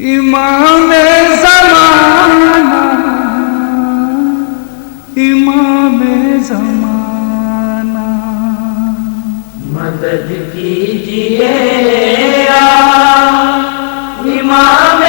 इमाम ज़माना, इमाम ज़माना, मदद कीजिए इमाम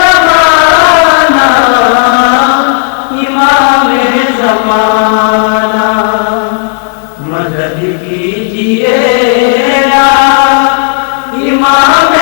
ज़माना, इमाम ज़माना, मदद कीजिए इमाम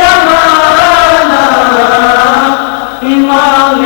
ज़माना, इमाम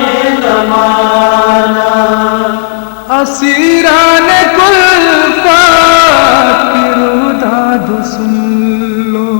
ज़माना। असीरान कुल्फ़त की रुदाद सुन लो,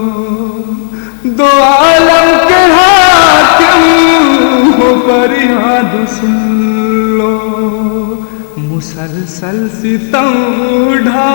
दो आलम के हाकिम हो फरियाद सुन लो। मुसलसल सितम उठा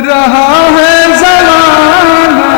रहा है ज़माना,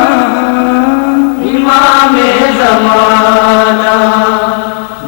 इमाम ज़माना,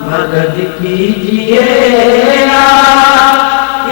मदद कीजिए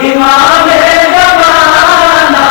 इमाम ज़माना,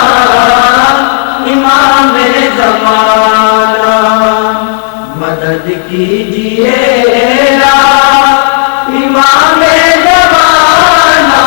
इमाम ज़माना, मदद कीजिए इमाम ज़माना,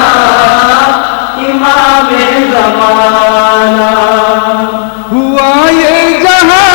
इमाम ज़माना। हुआ ये जहां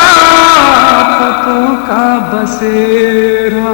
आफतों का बसेरा,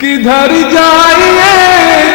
किधर जाइए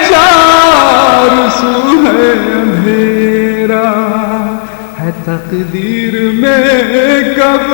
चार सू है अंधेरा। है तकदीर में कब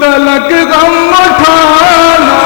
तलक गम उठाना,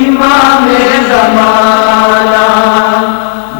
इमाम ज़माना,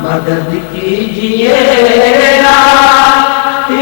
मदद कीजिए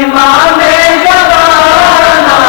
इमाम ज़माना,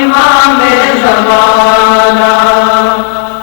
इमाम ज़माना,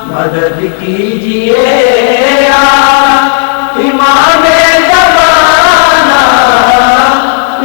मदद कीजिए इमाम ज़माना,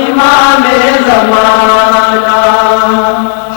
इमाम ज़माना।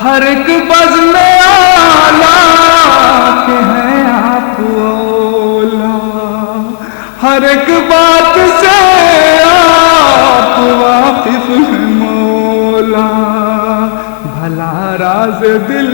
हर एक बज़्म आला के हैं आप औला, हर एक बात से आप वाकिफ हैं मौला। भला राज दिल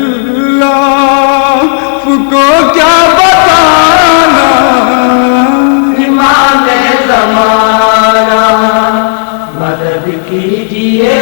को क्या बताना, इमाम ज़माना, मदद कीजिए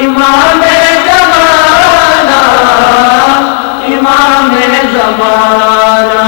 इमाम ज़माना, इमाम ज़माना,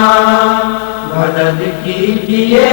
मदद कीजिए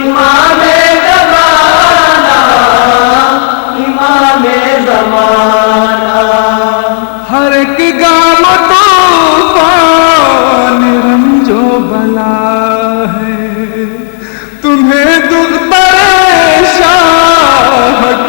इमाम ज़माना, इमाम ज़माना। हर एक गाम तूफान रंजो बला है, तुम्हें दुख परेशान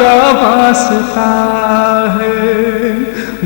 का वास्ता है।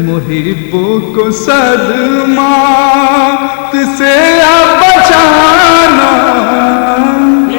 मुहिब्बों को सदमात से अब बचाना,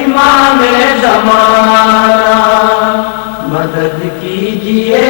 इमाम ज़माना, मदद कीजिए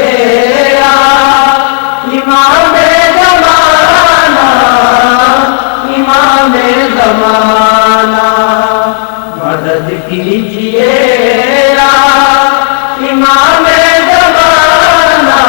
इमाम ज़माना, इमाम ज़माना, मदद कीजिए इमाम ज़माना,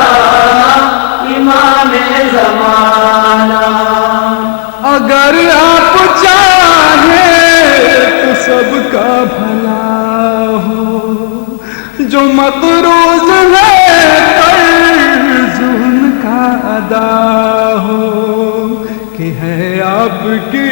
इमाम ज़माना। अगर आप चाहें तो सबका भला हो, जो मक़रूज़ है कर्ज़ उनका अदा हो। कि है आपकी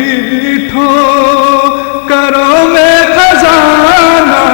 ठोकरों में खजाना,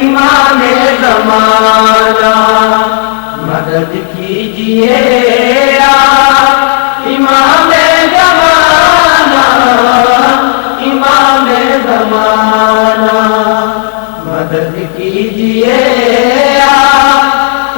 इमाम ज़माना, मदद कीजिए इमाम ज़माना, इमाम ज़माना, मदद कीजिए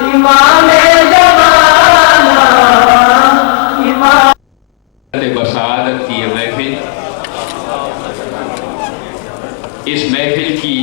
इमाम ज़माना, इमाम। बसादत की ये महफिल, इस महफिल की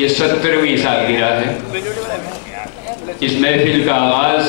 ये 70वीं सालगिरह है। इस महफिल का आगाज़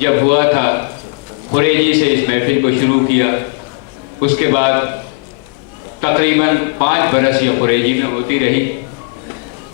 जब हुआ था, खुरेजी से इस महफिल को शुरू किया। उसके बाद तकरीबन 5 बरस ये खुरेजी में होती रही।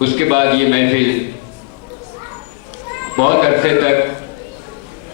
उसके बाद ये महफिल बहुत अरसे तक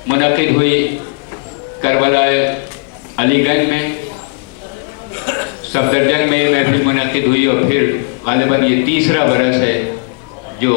मुनक़िद हुई करबला अलीगंज में, सफदरजंग में ये महफिल मुनक़िद हुई और फिर ग़ालिबन ये तीसरा बरस है जो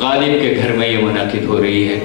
गालिब के घर में ये मुनक़िद हो रही है।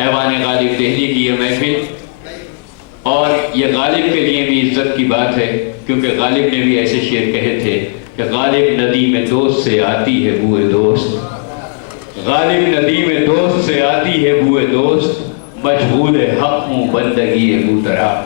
ऐवान गालिब दिल्ली की ये महफिल, और ये गालिब के लिए भी इज़्ज़त की बात है, क्योंकि गालिब ने भी ऐसे शेर कहे थे कि गालिब नदी में दोस्त से आती है बुए दोस्त, गालिब नदी में दोस्त से आती है बुए दोस्त, मशगूल हक़ हूँ बंदगी है बूतराब।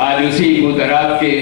आज उसी बूतराब के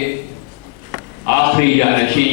आखिरी जानशी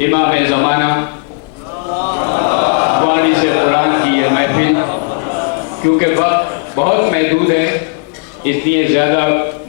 इमाम ज़माना वानी से कुरान की यह महफिल, क्योंकि वक्त बहुत महदूद है इसलिए ज़्यादा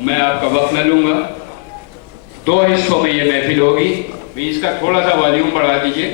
मैं आपका वक्त न लूँगा। 2 हिस्सों में ये महफिल होगी। भी इसका थोड़ा सा वॉल्यूम बढ़ा दीजिए,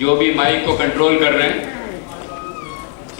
जो भी माइक को कंट्रोल कर रहे हैं।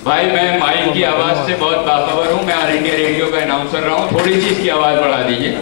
भाई मैं माइक की आवाज़ से बहुत बाखबर हूँ, मैं ऑल इंडिया रेडियो का अनाउंसर रहा हूँ, थोड़ी सी इसकी आवाज़ बढ़ा दीजिए।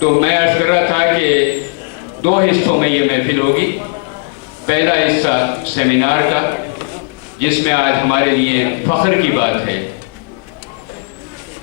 तो मैं अर्ज कर रहा था कि 2 हिस्सों में ये महफिल होगी। पहला हिस्सा सेमिनार का, जिसमें आज हमारे लिए फ़ख्र की बात है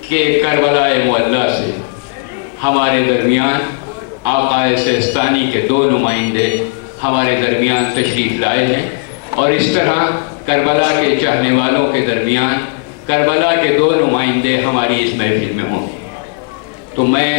कि करबलाए मुअल्ला से हमारे दरमियान आक़ाए सिस्तानी के 2 नुमाइंदे हमारे दरमियान तशरीफ़ लाए हैं, और इस तरह करबला के चाहने वालों के दरमियान करबला के 2 नुमाइंदे हमारी इस महफिल में होंगे। तो मैं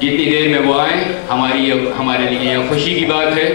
जितनी देर में वो आए, हमारे लिए यह खुशी की बात है।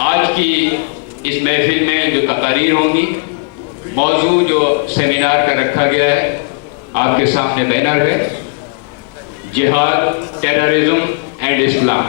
आज की इस महफिल में जो तकारीर होंगी, मौजू जो सेमिनार का रखा गया है, आपके सामने बैनर है, जिहाद, टेररिज्म एंड इस्लाम।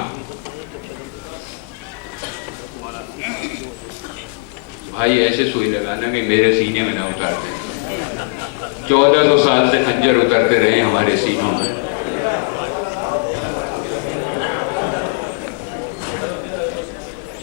भाई ऐसे सुई लगाना कि मेरे सीने में ना उतारते। 1400 साल से खंजर उतरते रहे हमारे सीनों में।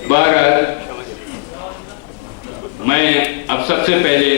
बहरहाल मैं अब सबसे पहले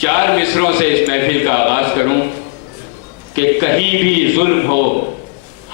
4 मिसरों से इस महफिल का आगाज करूं कि कहीं भी जुल्म हो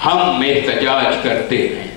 हम एहतजाज करते हैं,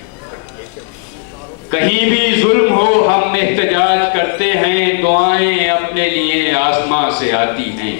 कहीं भी जुल्म हो हम एहतजाज करते हैं, दुआएं अपने लिए आसमां से आती हैं,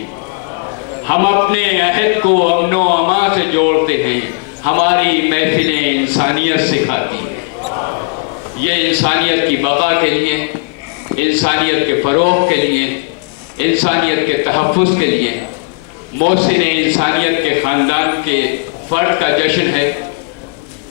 हम अपने अहद को अमनो अमा से जोड़ते हैं, हमारी महफिलें इंसानियत सिखाती हैं। ये इंसानियत की बका के लिए, इंसानियत के फ़रोग़ के लिए, इंसानियत के तहफ़्फ़ुज़ के लिए, मोहसिन इंसानियत के ख़ानदान के फ़र्द का जश्न है।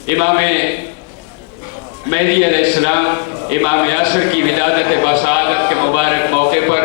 इमाम मेहदी अलैहिस्सलाम, इमाम यासिर की विलादत बसादत के मुबारक मौके पर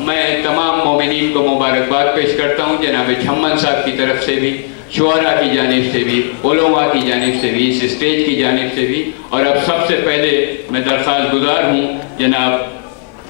मैं तमाम मोमिनीन को मुबारकबाद पेश करता हूँ, जनाब छम्मन साहब की तरफ से भी, शुअरा की जानिब से भी, उलमा की जानिब से भी, इस स्टेज की जानिब से भी। और अब सबसे पहले मैं दरख्वास्त गुजार हूँ जनाब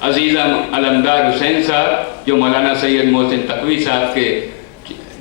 अजीज़ा अलमदार हुसैन साहब, जो मौलाना सैयद मोहसिन तक़वी साहब के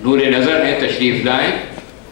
नूर नज़र हैं, तशरीफ़ लाएँ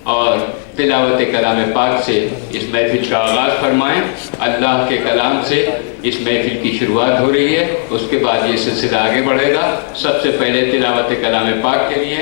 और तिलावत कलाम पाक से इस महफिल का आगाज़ फरमाएँ। अल्लाह के कलाम से इस महफिल की शुरुआत हो रही है, उसके बाद ये सिलसिला आगे बढ़ेगा। सबसे पहले तिलावत कलाम पाक के लिए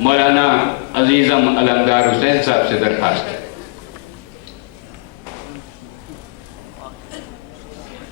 मौलाना अजीज़म अलमदार हुसैन साहब से दरख्वास्त है।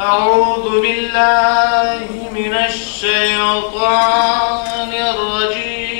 अऊज़ु बिल्लाहि मिनश शैतानिर रजीम।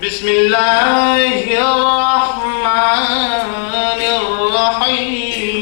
बिस्मिल्लाहिर रहमानिर रहीम।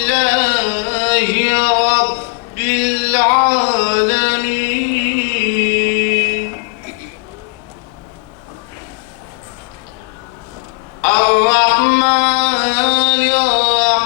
अल्हम्दुलिल्लाहि रब्बिल आलमीन। अर्रहमानिर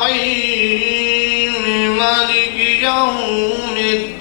रहीम मालिकि यौमिद्दीन।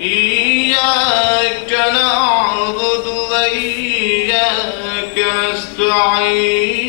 इय्याक नअबुदु व इय्याक नस्तईन।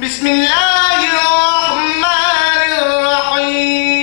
बिस्मिल्लाहिर रहमानिर रहीम।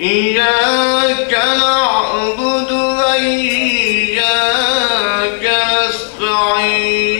إياك نعبد وإياك نستعين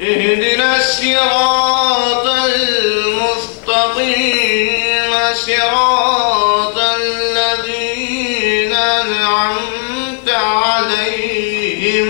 اهدنا الصراط المستقيم صراط الذين أنعمت عليهم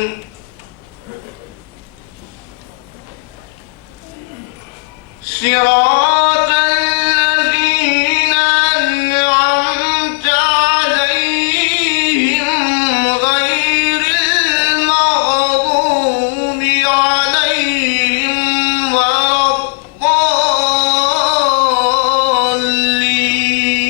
صراط الذين أنعمت عليهم غير المغضوب عليهم ولا الضالين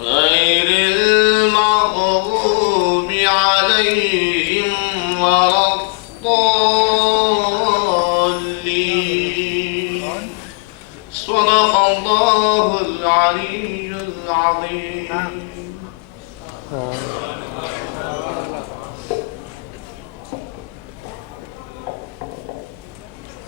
غير المغضوب عليهم ولا الضالين صدق الله العلي العظيم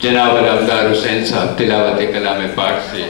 जनाब अलमदार हुसैन साहब तिलावत कलाम पाक से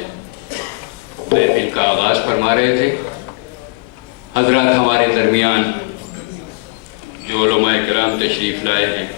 महफिल का आगाज़ फरमा रहे थे। हजरत हमारे दरमियान जो उलमाए किराम तशरीफ़ लाए हैं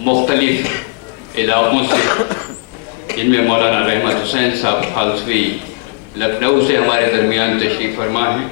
मुख्तलिफ इलाक़ों से, जिनमें मौलाना रहमत हुसैन साहब फालसवी लखनऊ से हमारे दरमियान तशरीफ़ फरमा हैं,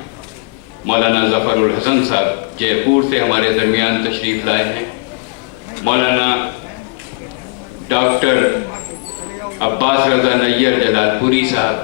मौलाना ज़फ़रुल हसन साहब जयपुर से हमारे दरमियान तशरीफ़ लाए हैं, मौलाना डॉक्टर अब्बास रज़ा नैयर जलालपुरी साहब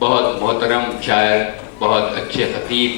बहुत मोहतरम शायर, बहुत अच्छे खतीब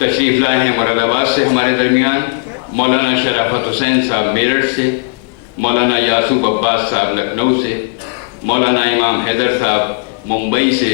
तशरीफ़ लाए हैं मुरादाबाद से हमारे दरमियान, मौलाना शराफत हुसैन साहब मेरठ से, मौलाना यासूब अब्बास साहब लखनऊ से, मौलाना इमाम हैदर साहब मुंबई से,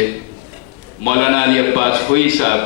मौलाना अली अब्बास हुई साहब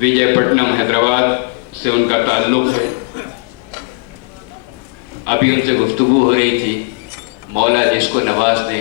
विजयपट्टनम हैदराबाद से उनका ताल्लुक़ है। अभी उनसे गुफ्तगू हो रही थी, मौला जिसको नवाज ने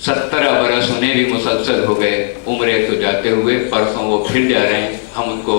17 बरस उन्हें भी मुसलसल हो गए उम्रे तो जाते हुए, परसों वो फिर जा रहे हैं। हम उनको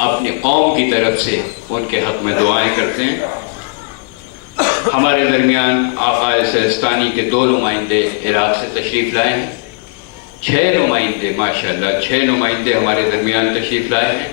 अपनी कौम की तरफ से उनके हक़ में दुआएं करते हैं। हमारे दरमियान आक़ाए सिस्तानी के 2 नुमाइंदे इराक़ से तशरीफ़ लाए हैं, 6 नुमाइंदे माशाअल्लाह 6 नुमाइंदे हमारे दरमियान तशरीफ़ लाए हैं।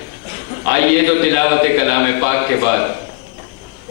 आइए तो तिलावत कलाम पाक के बाद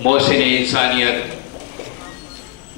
मोहसिन इंसानियत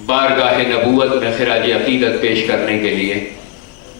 बारगाह नबूवत में खिराज अक़ीदत पेश करने के लिए,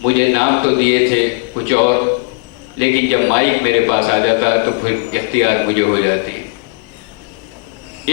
मुझे नाम तो दिए थे कुछ और, लेकिन जब माइक मेरे पास आ जाता है तो फिर इख्तियार मुझे हो जाती है।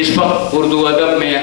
इस वक्त उर्दू अदब में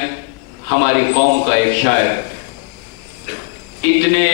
हमारी कौम का एक शायर इतने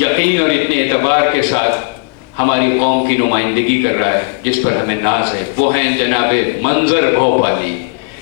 यकीन और इतने एतबार के साथ हमारी कौम की नुमाइंदगी कर रहा है, जिस पर हमें नाज है। वो हैं जनाबे मंजर भोपाली।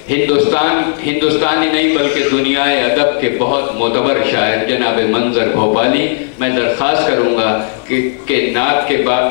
हिंदुस्तानी नहीं बल्कि दुनियाए अदब के बहुत मोतबर शायर जनाबे मंजर भोपाली। मैं दरख्वास्त करूँगा कि नात के बाद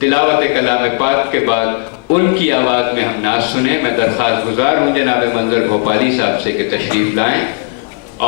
तिलावत कलाम पाक के बाद उनकी आवाज़ में हम नात सुने। मैं दरख्वास्त गुजार हूँ जनाब मंजर भोपाली साहब से कि तशरीफ़ लाएँ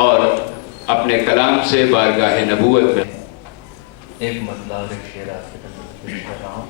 और अपने कलाम से बारगाह नबूवत में एक मतलब एक शेर आपके तरफ पेश कर रहा हूँ।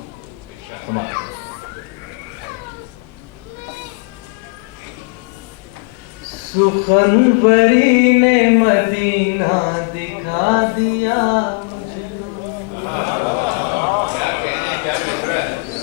सुखनबरी ने मदीना दिखा दिया मुझको,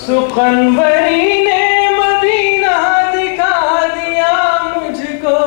सुखनबरी ने मदीना दिखा दिया मुझको,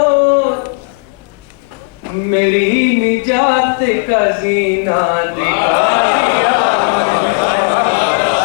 मेरी निजात का जीना दिखा दिया,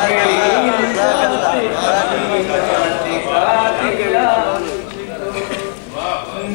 मेरी निजात का जीना दिखा दिया मुझको।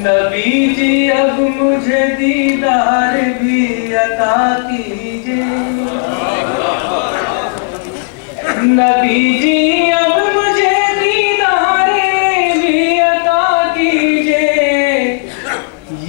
नबी जी अब मुझे दीदार भी अता कीजिए, नबी जी अब मुझे दीदार भी अता कीजिए।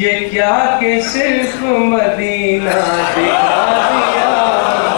ये क्या कि सिर्फ मदीना दिखा दिया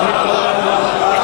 मुझको,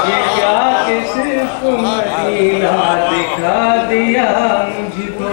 ये क्या कि सिर्फ मदीना दिखा दिया मुझको।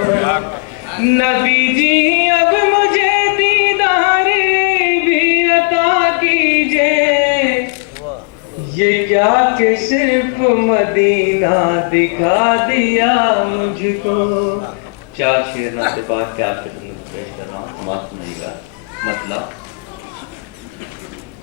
नबी जी अब मुझे दीदार भी अता कीजिए, ये क्या कि सिर्फ मदीना दिखा दिया मुझको। 4 शेर नाते पाक के आपके खिदमत पेश कर रहा हूँ, समाप्त सुनिएगा। मतलब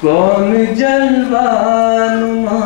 कौन जलवानुमा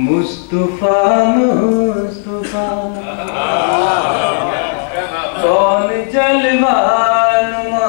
मुस्तफा मुस्तफा, कौन जलवानुमा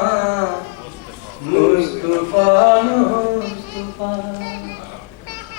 मुस्तफा मुस्तफा,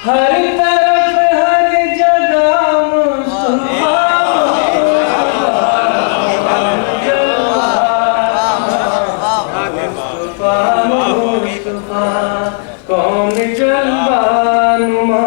हर तरफ हर जगह मुस्तफा मुस्तफा, कौन जलवानुमा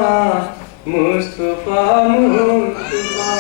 मुस्तफा मुस्तफा,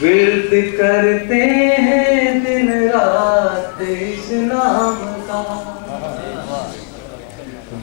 विर्द करते हैं दिन रात इस नाम का,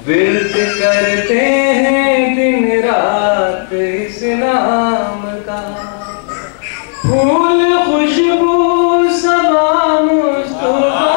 विर्द करते हैं दिन रात इस नाम का, फूल खुशबू सबा मुस्तफा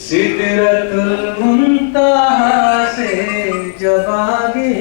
सिदरतुल मुंतहा से जब आगे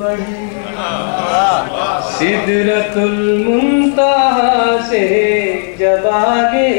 बढ़े, सिदरतुल मुंतहा से जब आगे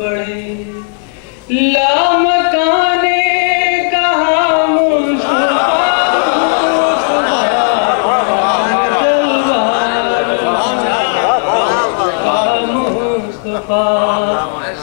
बढ़े, लामकाने कहा मुस्तफा,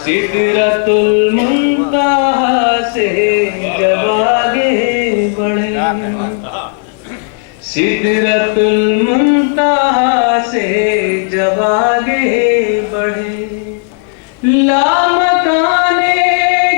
सिदरतुल मुंतहा से जब आगे बढ़े, सिदरतुल मुंतहा से जब आगे बढ़े, लामकाने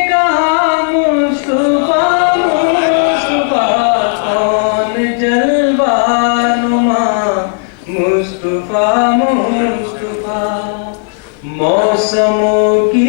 कहा मुस्तफा मुस्तफा, कौन जलवानुमा मुस्तफा मुस्तफा, मौसमों की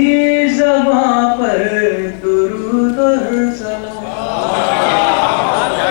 ज़बां पर दुरूद और सलाम,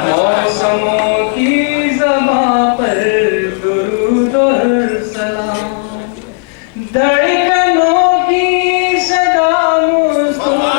मौसमों की ज़बां पर दुरूद और सलाम, धड़कनों की सदा मुस्तफा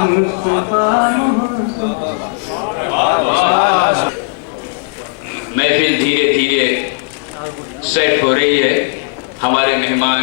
मुस्तफा मुस्तफा। महफिल धीरे धीरे सेट हो रही है। हमारे मेहमान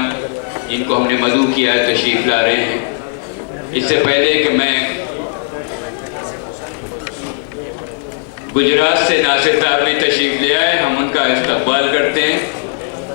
जिनको हमने मदू किया है तशरीफ ला रहे हैं। इससे पहले कि मैं गुजरात से नासिर साहब भी तशरीफ ले आए, हम उनका इस्तकबाल करते हैं।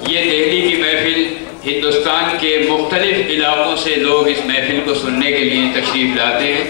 ये दिल्ली की महफिल, हिंदुस्तान के मुख्तलिफ इलाकों से लोग इस महफिल को सुनने के लिए तशरीफ लाते हैं।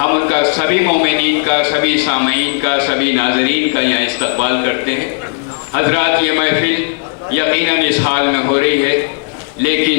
हम उनका सभी मोमिनीन का, सभी सामईन का, सभी नाजरीन का यहाँ इस्तकबाल करते हैं। हजरात, ये महफिल यकीनन इस हाल में हो रही है, लेकिन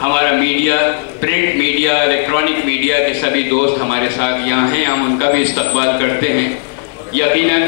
हमारा media, print media, electronic media के सभी दोस्त हमारे साथ यहाँ हैं, हम उनका भी इस्तकबाल करते हैं। यकीनन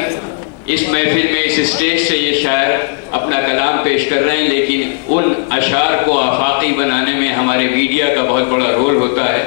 इस महफिल में, इस स्टेज से ये शायर अपना कलाम पेश कर रहे हैं, लेकिन उन अशार को आफाकी बनाने में हमारे मीडिया का बहुत बड़ा रोल होता है।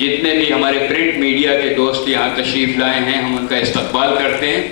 जितने भी हमारे प्रिंट मीडिया के दोस्त यहाँ तशरीफ़ लाए हैं, हम उनका इस्तकबाल करते हैं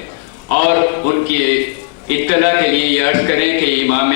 और उनकी इत्तला के लिए ये अर्ज़ करें कि इमाम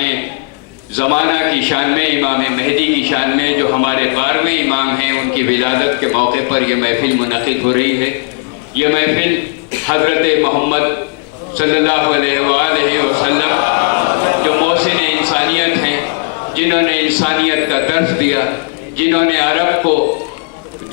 ज़माना की शान में, इमाम मेहदी की शान में, जो हमारे 12वें इमाम हैं, उनकी विलादत के मौके पर यह महफिल मुनक़िद हो रही है। ये महफिल हज़रत मोहम्मद सल्लल्लाहु अलैहि वसल्लम, जो मोहसिन इंसानियत हैं, जिन्होंने इंसानियत का दर्स दिया, जिन्होंने अरब को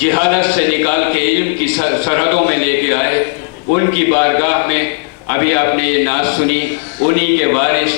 जिहालत से निकाल के इल्म की सरहदों में लेके आए, उनकी बारगाह में अभी आपने ये नात सुनी। उन्हीं के वारिस,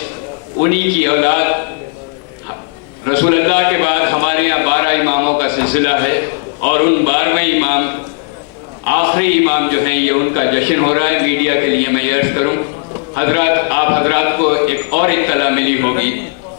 उन्हीं की औलाद, रसूलुल्लाह के बाद हमारे यहाँ 12 इमामों का सिलसिला है और उन 12वें इमाम, आखिरी इमाम जो हैं, ये उनका जश्न हो रहा है। मीडिया के लिए मैं ये अर्ज़ करूँ, हजरात, आप हजरात को एक और इत्तला मिली होगी,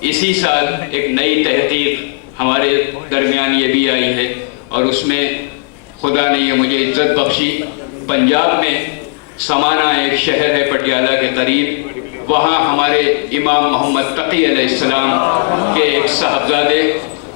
इसी साल एक नई तहकीक हमारे दरमियान ये भी आई है और उसमें खुदा ने ये मुझे इज्जत बख्शी। पंजाब में समाना एक शहर है पटियाला के करीब, वहाँ हमारे इमाम मोहम्मद तकी अलैहिस्सलाम के एक साहबजादे,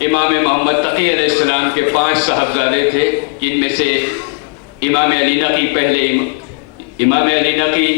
इमाम मोहम्मद तकी अलैहिस्सलाम के 5 साहबजादे थे, जिनमें से इमाम अली नकी पहले इमाम अली नकी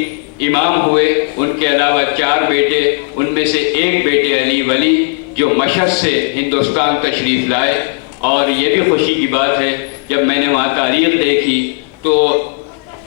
इमाम हुए। उनके अलावा 4 बेटे, उनमें से एक बेटे अली वली, जो मशहद से हिंदुस्तान तशरीफ़ लाए। और ये भी खुशी की बात है, जब मैंने वहाँ तारीख़ देखी तो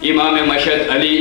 इमाम मशहद अली,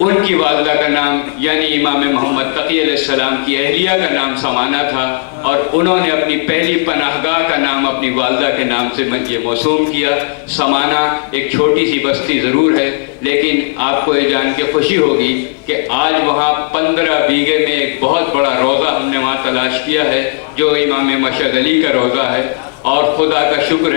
उनकी वालदा का नाम यानी इमाम मोहम्मद तकी अलैहिस्सलाम की अहलिया का नाम समाना था, और उन्होंने अपनी पहली पनाहगाह का नाम अपनी वालदा के नाम से ये मौसूम किया। समाना एक छोटी सी बस्ती ज़रूर है, लेकिन आपको ये जान के खुशी होगी कि आज वहाँ 15 बीघे में एक बहुत बड़ा रोज़ा हमने वहाँ तलाश किया है, जो इमाम मशहद अली का रोज़ा है। और खुदा का शुक्र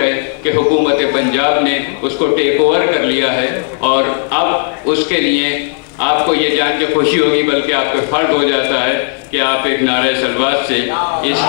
है कि हुकूमत पंजाब ने उसको टेक ओवर कर लिया है, और अब उसके लिए आपको ये जान के खुशी होगी, बल्कि आप पे फर्ज हो जाता है कि आप एक नारे सलवात से इस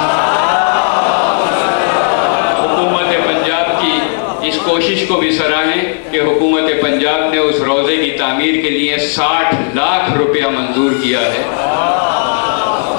हुकूमत पंजाब की इस कोशिश को भी सराहें कि हुकूमत पंजाब ने उस रोज़े की तामीर के लिए 60 लाख रुपया मंजूर किया है।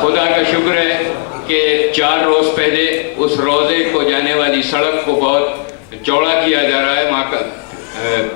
खुदा का शुक्र है कि 4 रोज़ पहले उस रोज़े को जाने वाली सड़क को बहुत चौड़ा किया जा रहा है। वहाँ का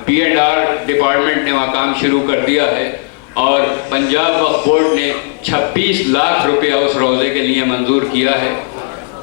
P&R डिपार्टमेंट ने वहाँ काम शुरू कर दिया है, और पंजाब वक्फ बोर्ड ने 26 लाख रुपया उस रोज़े के लिए मंजूर किया है।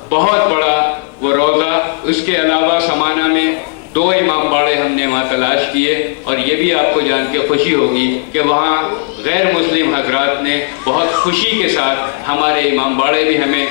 बहुत बड़ा वो रोज़ा। उसके अलावा समाना में 2 इमाम बाड़े हमने वहाँ तलाश किए, और ये भी आपको जान के खुशी होगी कि वहाँ गैर मुस्लिम हजरात ने बहुत खुशी के साथ हमारे इमाम बाड़े भी हमें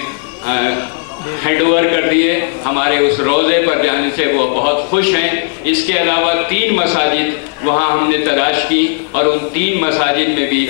हैंड ओवर कर दिए। हमारे उस रोज़े पर जाने से वो बहुत खुश हैं। इसके अलावा 3 मसाजिद वहाँ हमने तलाश की, और उन 3 मसाजिद में भी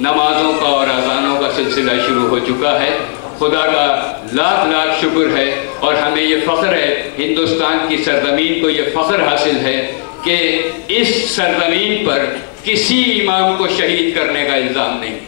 नमाज़ों का और अज़ानों का सिलसिला शुरू हो चुका है। खुदा का लाख लाख शुक्र है, और हमें ये फ़ख्र है, हिंदुस्तान की सरज़मीन को ये फ़ख्र हासिल है कि इस सरज़मीन पर किसी इमाम को शहीद करने का इल्ज़ाम नहीं है।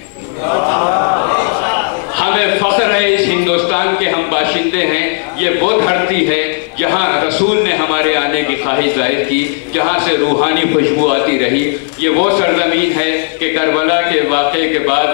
हमें फ़ख्र है, इस हिंदुस्तान के हम बाशिंदे हैं। ये वो धरती है जहाँ रसूल ने हमारे आने की ख्वाहिश जाहिर की, जहाँ से रूहानी खुशबू आती रही। ये वो सरज़मीन है कि करबला के वाक़े के बाद,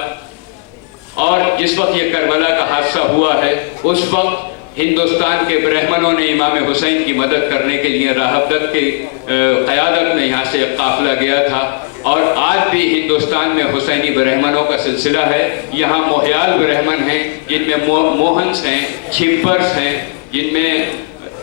और जिस वक्त ये करबला का हादसा हुआ है, उस वक्त हिंदुस्तान के ब्राह्मणों ने इमाम हुसैन की मदद करने के लिए राहबदत की क़यादत में यहाँ से एक काफ़िला गया था। और आज भी हिंदुस्तान में हुसैनी ब्राह्मणों का सिलसिला है। यहाँ मोहयाल ब्राह्मण हैं, जिनमें मोहन्स हैं, छिप्पर्स हैं, जिनमें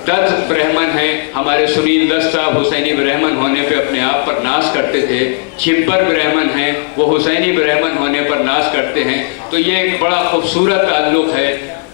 दत्त ब्राह्मण हैं। हमारे सुनील दत्त साहब हुसैनी ब्राह्मण होने पे अपने आप पर नाज करते थे। छिप्पर ब्राह्मण हैं, वो हुसैनी ब्राह्मण होने पर नाज करते हैं। तो ये एक बड़ा खूबसूरत ताल्लुक़ है।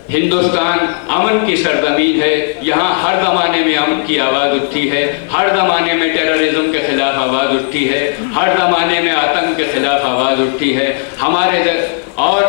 हिंदुस्तान अमन की सरजमीन है। यहाँ हर ज़माने में अमन की आवाज़ उठती है, हर ज़माने में टेररिज्म के ख़िलाफ़ आवाज़ उठती है, हर ज़माने में आतंक के ख़िलाफ़ आवाज़ उठती है। हमारे और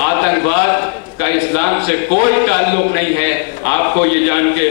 आतंकवाद का इस्लाम से कोई ताल्लुक़ नहीं है। आपको ये जान के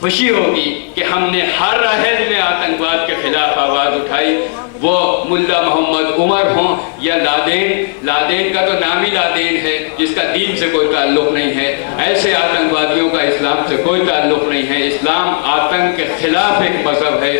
खुशी होगी कि हमने हर रहल में आतंकवाद के ख़िलाफ़ आवाज़ उठाई। वो मुल्ला मोहम्मद उमर हों या लादेन का तो नाम ही लादेन है, जिसका दीन से कोई ताल्लुक़ नहीं है। ऐसे आतंकवादियों का इस्लाम से कोई ताल्लुक़ नहीं है। इस्लाम आतंक के ख़िलाफ़ एक मज़हब है।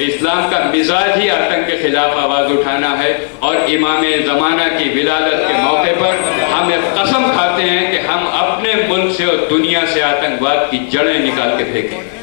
इस्लाम का मिजाज ही आतंक के ख़िलाफ़ आवाज़ उठाना है। और इमाम ज़माना की विलादत के मौके पर हम एक कसम खाते हैं कि हम अपने मुल्क से और दुनिया से आतंकवाद की जड़ें निकाल के फेंकेंगे।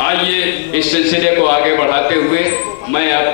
आइए इस सिलसिले को आगे बढ़ाते हुए मैं अब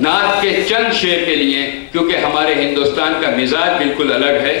नात के चंद शेर के लिए, क्योंकि हमारे हिंदुस्तान का मिजाज बिल्कुल अलग है,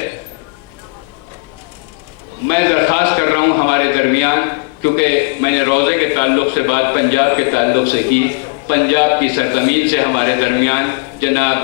मैं दरख्वास्त कर रहा हूं हमारे दरमियान, क्योंकि मैंने रोज़े के ताल्लुक़ से बात पंजाब के ताल्लुक़ से की। पंजाब की सरजमीन से हमारे दरमियान जनाब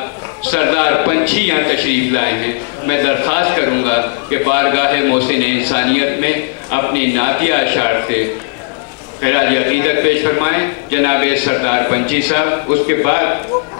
सरदार पंछी यहाँ तशरीफ़ लाए हैं। मैं दरख्वास्त करूँगा कि बारगाह मोहसिन इंसानियत में अपनी नातिया अशार से खिराज अक़ीदत पेश फरमाएँ जनाब सरदार पंछी साहब। उसके बाद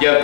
जब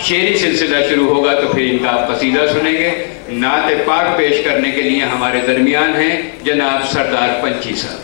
शेरी सिलसिला शुरू होगा तो फिर इनका आप कसीदा सुनेंगे। नात पाक पेश करने के लिए हमारे दरमियान हैं जनाब सरदार पंछी साहब।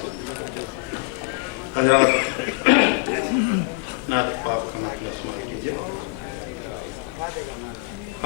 नात पाक का मतलब सुनाई कीजिए।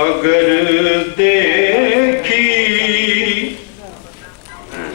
अगर देखी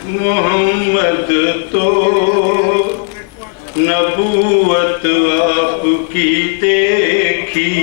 मोहम्मद तो नबूवत आपकी देखी,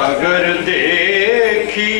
अगर देखी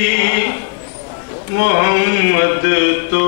मोहम्मद तो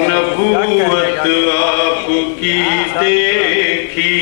नबूवत आपकी देखी,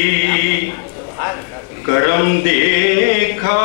करम देखा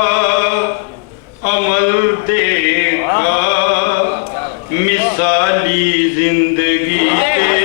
अमल देखा मिसाली जिंदगी के,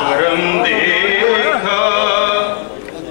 करम देखा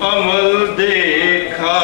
अमल देखा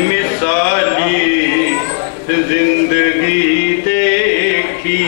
मिसाली जिंदगी देखी।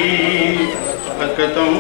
कहता हूँ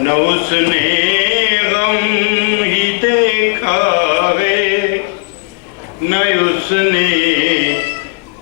न उसने गम ही देखा है, न उसने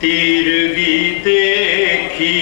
तीरगी देखी,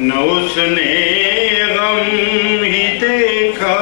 न उसने गम ही देखा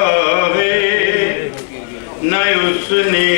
है, न उसने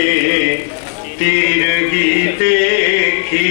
तीरगी देखी।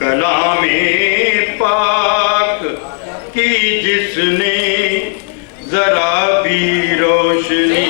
कलामे पाक की जिसने जरा भी रोशनी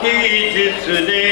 की, जिसने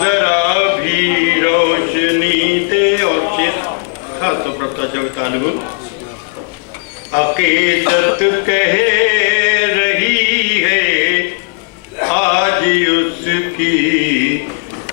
जरा भी रोशनी दे। और शेर खास तौर पर तवज्जो तालिब अकीदत कह रही है आज उसकी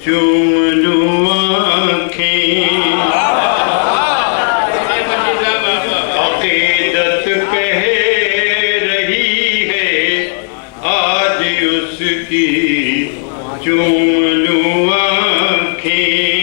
चूम लूं आँखें। अकीदत कह रही है आज उसकी चूम लूं आँखें,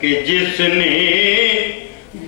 कि जिसने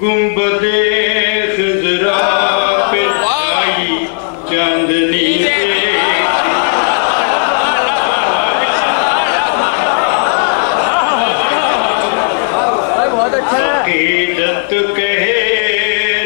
गुंबदे खिज़रा पे आई चांदनी अकीदत कह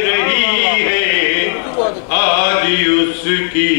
रही है आज उसकी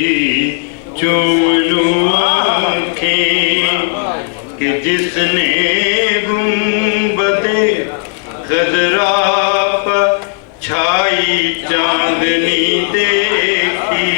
चूम लूं आँखें, कि जिसने गुंबदे खज़रा पर छाई चांदनी देखी।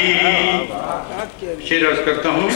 शेर अर्ज़ करता हूँ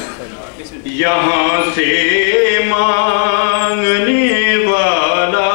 यहाँ से मांगने वाला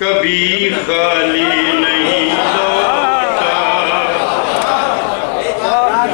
कभी खाली नहीं लौटा,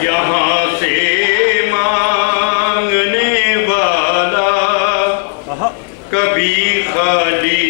यहाँ से मांगने वाला कभी खाली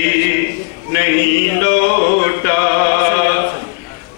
नहीं लौटा।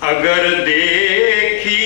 अगर देखी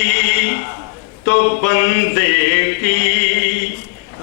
तो बंदे की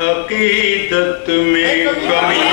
अकीदत में कमी,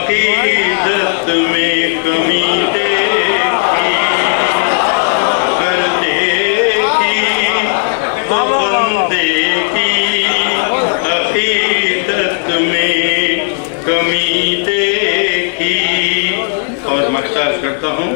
अकीदत में कमी देखी। अगर देखी तो बंदे की अकीदत में कमी देखी। और मख्तार करता हूँ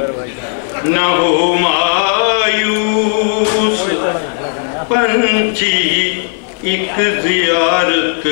न हो मायूस पंछी एक ज़ियारत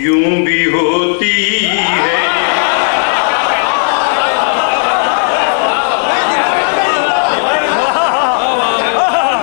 यूं भी होती है,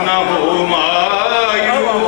न हो मायूस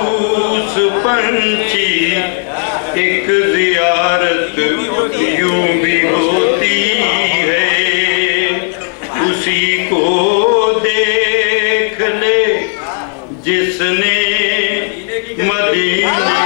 पंछी एक ज़ियारत यूं भी होती है। उसी को देख ले जिसने मदीने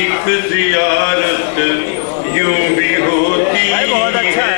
एक ज़ियारत यूं भी होती है।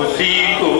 उसी को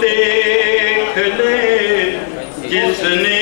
देख ले जिसने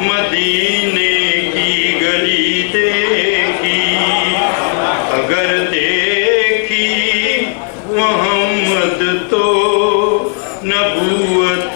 मदीने की गली देखी। अगर देखी मोहम्मद तो नबूवत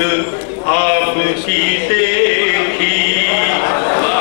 आपकी देखी,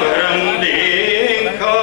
करम देखा,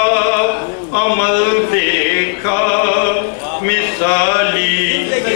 अमल देखा, मिसाली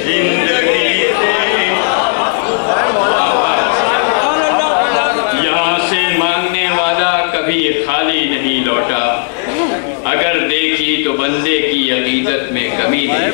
जिंदगी यहाँ से मांगने वाला कभी खाली नहीं लौटा, अगर देखी तो बंदे की अकीदत में कमी नहीं।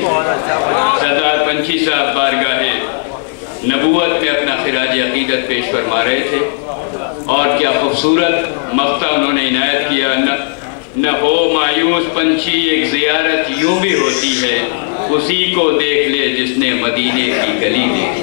सरदार पंछी साहब बारगाहे नबूवत में अपना खिराज अकीदत पेश फरमा रहे थे, और क्या खूबसूरत मक्ता उन्होंने इनायत किया। न हो मायूस पंछी, एक ज़ियारत यूं भी होती है, उसी को देख ले जिसने मदीने की गली देखी।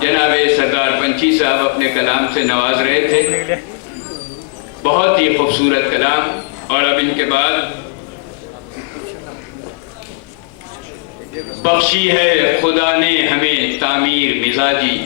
जनाब सरदार पंछी साहब अपने कलाम से नवाज रहे थे, बहुत ही खूबसूरत कलाम। और अब इनके बाद बख्शी है खुदा ने हमें तामीर मिजाजी,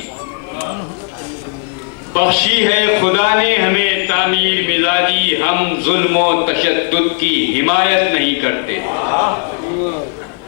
बख्शी है खुदा ने हमें तामीर मिजाजी, हम जुल्म व तशद्दुद की हिमायत नहीं करते,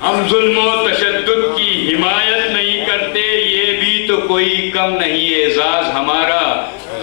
हम जुल्म व तशद्दुद की हिमायत नहीं करते, ये भी तो कोई कम नहीं एजाज हमारा,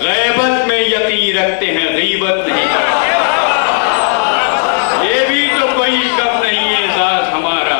गैबत में यकीन रखते हैं गीबत नहीं करते, ये भी तो कोई कम नहीं एजाज हमारा,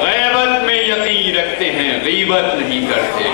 गैबत में यकीन रखते हैं गीबत नहीं करते।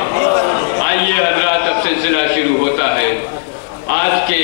आइए हजरात, अब सिलसिला शुरू होता है। आज के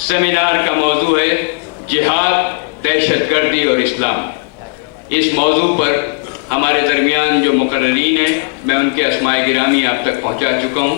सेमिनार का मौजू है जिहाद, दहशतगर्दी और इस्लाम। इस मौजू पर हमारे दरमियान जो मुकर्रीन हैं, मैं उनके अस्माए गिरामी आप तक पहुंचा चुका हूं।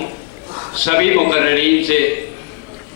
सभी मुकर्रीन से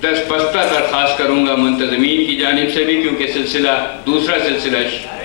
दस्तबस्ता दरख्वास्त करूंगा मुंतज़मीन की जानिब से भी, क्योंकि सिलसिला दूसरा सिलसिला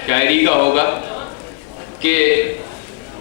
शायरी का होगा, कि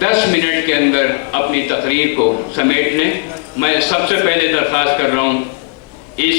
10 मिनट के अंदर अपनी तकरीर को समेट लें। मैं सबसे पहले दरख्वास्त कर रहा हूँ इस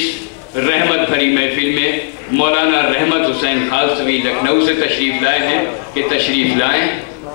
रहमत भरी महफिल में मौलाना रहमत हुसैन खालसवी लखनऊ से तशरीफ़ लाए हैं कि तशरीफ़ लाएं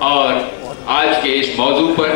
और आज के इस मौजू पर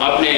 अपना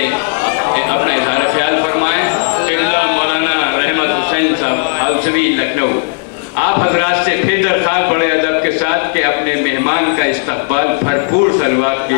इज़हार ख्याल फरमाएं। क़िबला मौलाना रहमत हुसैन साहब खालसवी लखनऊ। आप हजरात से फिर दरख्वास्त बड़े अदब के साथ कि अपने मेहमान का इस्तकबाल भरपूर सलवात के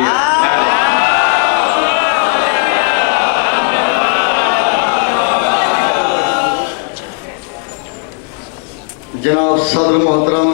जनाब सदर मोहतरम,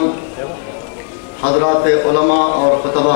हजरात उलमा और खुतबा,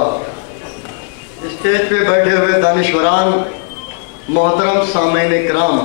स्टेज पे बैठे हुए दानिश्वरान, मोहतरम सामईन इकराम,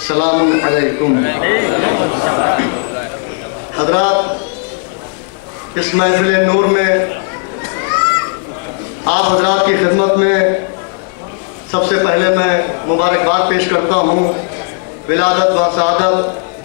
सलाम अलैकुम। हजरात, इस महफिल नूर में आप हजरात की खिदमत में सबसे पहले मैं मुबारकबाद पेश करता हूँ विलादत व सआदत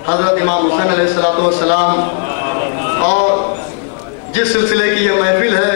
हज़रत इमाम हुसैन अलैहिस्सलाम, और जिस सिलसिले की यह महफिल है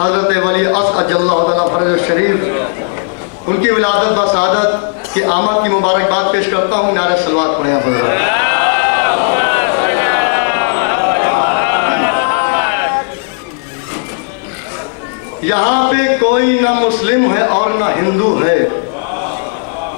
हज़रत वली असद अजल्लहु तआला फरज शरीफ, उनकी विलादत व सआदत की आमद की मुबारकबाद पेश करता हूँ। नारे सलवात पढ़ें हज़रत। यहाँ पे कोई ना मुस्लिम है और ना हिंदू है,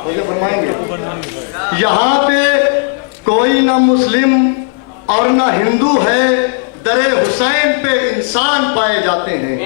मुझे फरमाएंगे। यहाँ पे कोई ना मुस्लिम और ना हिंदू है, दरे हुसैन पे इंसान पाए जाते हैं।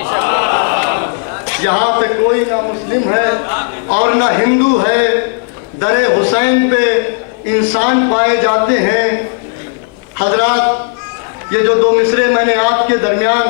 यहाँ पे कोई ना मुस्लिम है और ना हिंदू है, दरे हुसैन पे इंसान पाए जाते हैं। हजरात, ये जो 2 मिसरे मैंने आपके दरमियान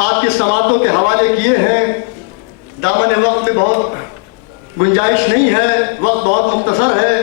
आपकी समातों के हवाले किए हैं, दामन वक्त में बहुत गुंजाइश नहीं है, वक्त बहुत मुख्तसर है,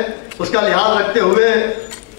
उसका लिहाज रखते हुए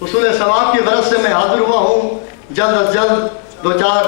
उसूल सवाब की गरज से मैं हाजिर हुआ हूँ। जल्द अज जल्द 2-4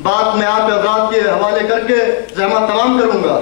बात मैं आप हज़रात के हवाले करके जहमत तमाम करूँगा।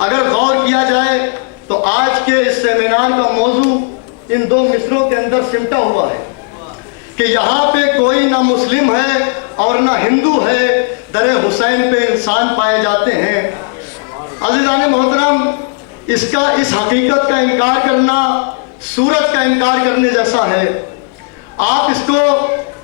अगर गौर किया जाए तो आज के इस सेमिनार का मौजू इन 2 मिसरों के अंदर सिमटा हुआ है कि यहाँ पे कोई ना मुस्लिम है और ना हिंदू है, दरे हुसैन पे इंसान पाए जाते हैं। अज़ीज़ान मोहतरम, इस हकीकत का इनकार करना सूरत का इनकार करने जैसा है। आप इसको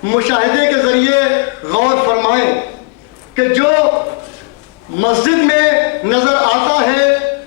मुशाहिदे के जरिए गौर फरमाएं कि जो मस्जिद में नजर आता है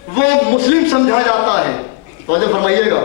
वो मुस्लिम समझा जाता है। तो फरमाइएगा,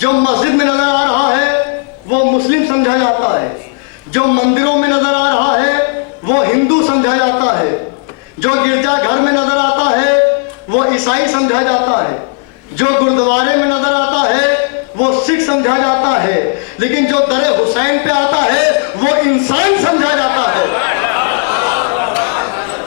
जो मस्जिद में नजर आ रहा है वो मुस्लिम समझा जाता है, जो मंदिरों में नजर आ रहा है वो हिंदू समझा जाता है, जो गिरजाघर में नजर आता है वो ईसाई समझा जाता है, जो गुरुद्वारे में नजर आता है वो सिख समझा जाता है, लेकिन जो दरे हुसैन पे आता है वो इंसान समझा जाता है।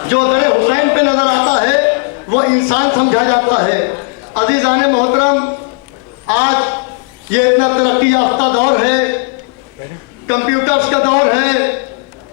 जो दरे हुसैन पे नजर आता है वो इंसान समझा जाता है। अजीजान मोहतरम, आज ये इतना तरक्की याफ्ता दौर है, कंप्यूटर्स का दौर है,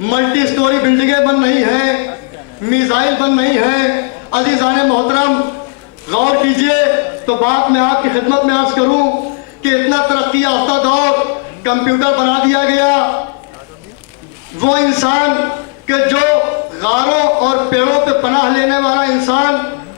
मल्टी स्टोरी बिल्डिंगें बन रही हैं, मिसाइल बन रही हैं। अजीजान मोहतरम, गौर कीजिए तो बात मैं आपकी खिदमत में अर्ज करूं कि इतना तरक्की याफ्ता दौर, कंप्यूटर बना दिया गया। वो इंसान के जो गारों और पेड़ों पे पनाह लेने वाला इंसान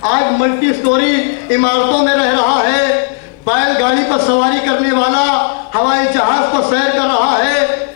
आज मल्टी स्टोरी इमारतों में रह रहा है, बैलगाड़ी पर सवारी करने वाला हवाई जहाज पर सैर कर रहा है,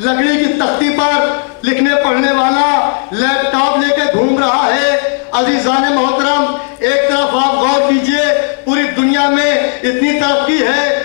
लकड़ी की तख्ती पर लिखने पढ़ने वाला लैपटॉप लेके घूम रहा है। अजीजान मोहतरम, एक तरफ आप गौर कीजिए, पूरी दुनिया में इतनी तरक्की है,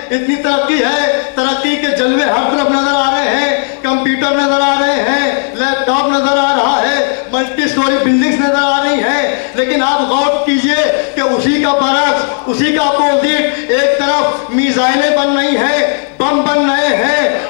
तरक्की के जलवे हर तरफ नजर आ रहे हैं, कंप्यूटर नजर आ रहे हैं, लैपटॉप नजर आ रहा है, मल्टी स्टोरी बिल्डिंग्स नजर आ रही हैं, लेकिन आप गौर कीजिए कि उसी का बरक्स, उसी का अपोजिट, एक तरफ मिसाइलें बन रही हैं, बम बन रहे हैं,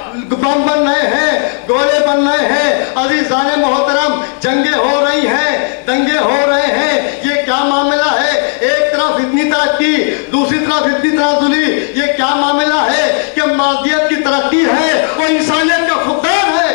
गोले बन रहे हैं। अजीजान मोहतरम, जंगे हो रही हैं, दंगे हो रहे हैं। ये क्या मामला है? एक तरफ इतनी तरक्की, दूसरी तरफ इतनी तनाजुली। ये क्या मामला है कि मादियत की तरक्की है और इंसानियत का फुकदान है।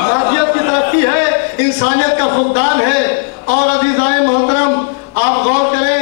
मादियत की तरक्की है, इंसानियत का फुकदान है। और अजीजान मोहतरम, आप गौर करें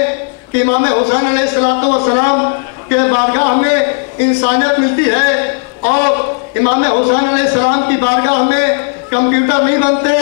कि इमाम हुसैन अलैहिस्सलाम के बारगाह में इंसानियत मिलती है और इमाम हुसैन अलैहिस्सलाम की बारगाह में कंप्यूटर नहीं बनते,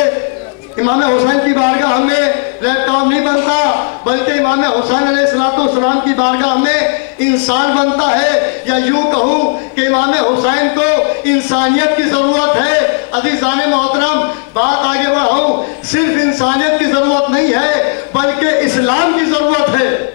इमाम हुसैन की बारगाह में लैपटॉप नहीं बनता, बल्कि इमाम हुसैन अलैहिस्सलाम की बारगाह में इंसान बनता है। या यूं कहूं कि इमाम हुसैन को इंसानियत की जरूरत है। अजीजान मोहतरम, बात आगे बढ़ाऊं, सिर्फ इंसानियत की जरूरत नहीं है बल्कि इस्लाम की जरूरत है।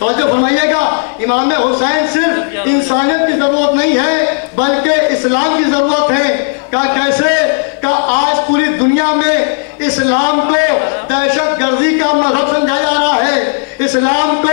तो जो फरमाइएगा, इमाम हुसैन सिर्फ इंसानियत की जरूरत नहीं है बल्कि इस्लाम की जरूरत है। का कैसे? का आज पूरी दुनिया में इस्लाम को दहशतगर्दी का मजहब समझा जा रहा है, इस्लाम को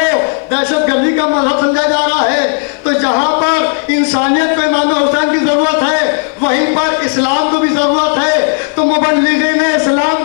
दहशतगर्दी का मजहब समझा जा रहा है। तो जहां पर इंसानियत को इमाम हुसैन की जरूरत है, वहीं पर इस्लाम को भी जरूरत है। तो मुबल्लिगीन इस्लाम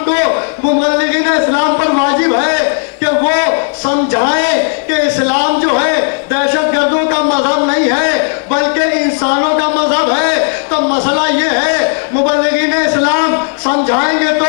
पर वाजिब है कि वो समझाएं कि इस्लाम जो है दहशतगर्दों का मजहब नहीं है बल्कि इंसानों का मजहब है। तो मसला ये है, मुबल्लिगीन इस्लाम समझाएंगे तो,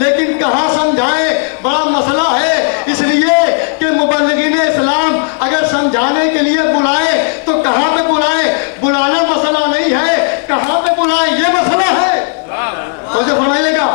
लेकिन कहाँ समझाएं, बड़ा मसला है। इसलिए कि मुबल्लिगीन इस्लाम अगर समझाने के लिए बुलाए तो कहाँ पे बुलाए? बुलाना मसला नहीं है, कहाँ पे बुलाए ये मसला है। तो जो फरमाइएगा,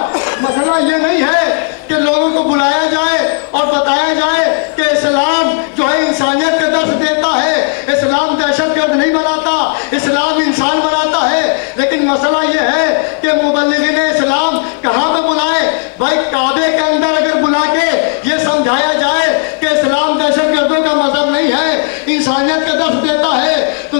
मसला ये नहीं है कि लोगों को बुलाया जाए और बताया जाए कि इस्लाम जो है इंसानियत का दर्स देता है, इस्लाम दहशतगर्द नहीं बनाता, इस्लाम इंसान बनाता है। लेकिन मसला ये है कि मुबल्लिगीन इस्लाम कहाँ पे बुलाए? भाई काबे के अंदर अगर बुला के ये समझाया जाए कि इस्लाम दहशतगर्दों का मजहब नहीं है, इंसानियत का दर्स देता है, तो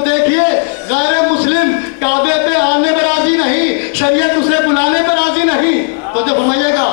देखिए गैर मुस्लिम काबे पे आने पर राजी नहीं, शरीयत उसे बुलाने पर राजी नहीं। तो जब फरमाइएगा,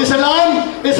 इस्लाम इस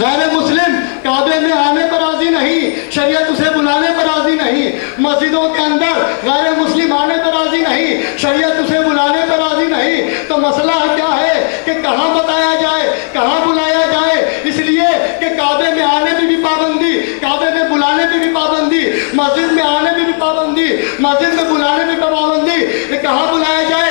गैर मुस्लिम काबे में आने पर राजी नहीं, शरीयत उसे बुलाने पर राजी नहीं, मस्जिदों के अंदर गैर मुस्लिम आने पर राजी नहीं, शरीयत उसे बुलाने पर राजी नहीं। तो मसला क्या है कि कहाँ बताया जाए, कहाँ बुलाया जाए? इसलिए कि काबे में आने में भी पाबंदी, काबे में बुलाने में भी पाबंदी, मस्जिद में आने में भी पाबंदी, मस्जिद में बुलाने में भी पाबंदी। कहाँ बुलाया जाए?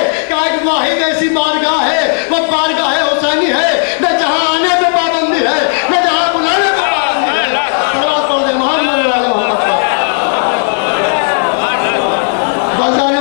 क्या एक वाहिद ऐसी बारगाह है, वो बारगाह है हुसैनी है, न जहाँ आने पे पाबंदी है न जहाँ बुलाने पे पाबंदी है।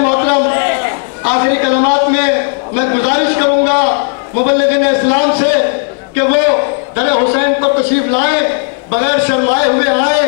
मोहतरम, आखिरी कलमात में मैं गुजारिश करूंगा मुबल्लिगीन इस्लाम से कि वो दर हुसैन पर तशरीफ लाए, बगैर शर्माए हुए आए,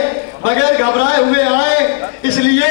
बगैर घबराए हुए आए। इसलिए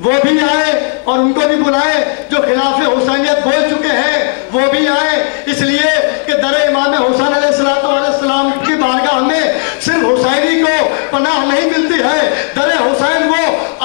वो भी आए और उनको भी बुलाए जो खिलाफ हुसैनियत बोल चुके हैं, वो भी आए। इसलिए कि दर इमाम हुसैन अलैहिस्सलाम की बारगाह में सिर्फ हुसैनी को पनाह नहीं मिलती है, दर हुसैन वो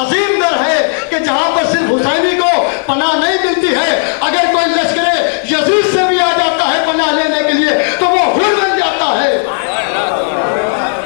अजीम दर है कि जहां पर सिर्फ हुसैनी को पनाह नहीं मिलती है, अगर कोई लश्करे यजीद से भी आ जाता है पनाह लेने के लिए तो वो हुर बन जाता है।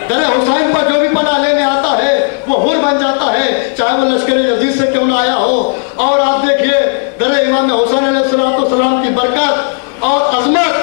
दर हुसैन पर जो भी पनाह लेने आता है वो हुर बन जाता है, चाहे लश्कर यजीद से क्यों ना आया हो। और आप देखिए दर इमाम हुसैन अलैहिस्सलाम की बरकत और अजमत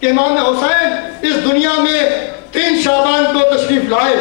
कि इमाम हुसैन इस दुनिया में 3 शाबान को तशरीफ लाए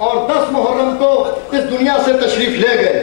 और 10 मुहर्रम को इस दुनिया से तशरीफ ले गए।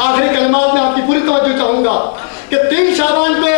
आखिरी कलमात में आपकी पूरी तवज्जो चाहूंगा कि 3 शाबान को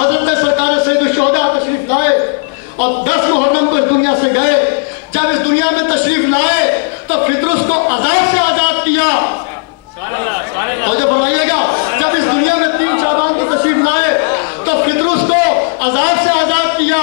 हजरत सरकार सैयद शुहदा तशरीफ लाए और 10 मुहर्रम को इस दुनिया से गए। जब इस दुनिया में तशरीफ लाए तो फितरुस को अजाब से आजाद किया। और जब फरमाइएगा, जब इस दुनिया में 3 शाबान को तशरीफ लाए तो फितरुस को अजाब से आजाद किया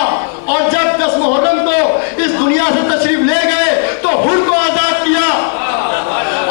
और जब 10 मुहर्रम को इस दुनिया से तशरीफ ले गए तो हुर को आजाद किया।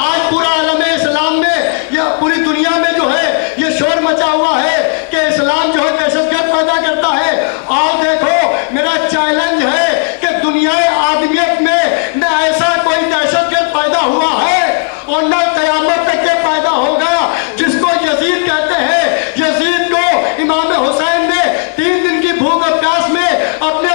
आज पूरा आलम इस्लाम में या पूरी दुनिया में जो है ये शोर मचा हुआ है कि इस्लाम जो है दहशतगर्द पैदा करता है। और देखो मेरा चैलेंज है कि दुनियाए आदमियत में न ऐसा कोई दहशतगर्द पैदा हुआ है और न कयामत तक के पैदा होगा जिसको यजीद कहते हैं। यजीद को इमाम हुसैन ने 3 दिन की भूख और प्यास में अपने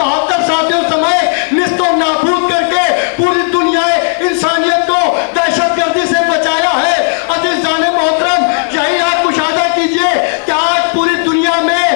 72 साथियों समेत निस्तो नाबूद करके पूरी दुनिया इंसानियत को दहशतगर्दी से बचाया है। अजीज जाने मोहतरम, यही आप मुशाहदा कीजिए कि आज पूरी दुनिया में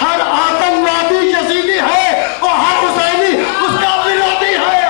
हर आतंकवादी यजीदी है और हर हुसैनी उसका विरोधी है।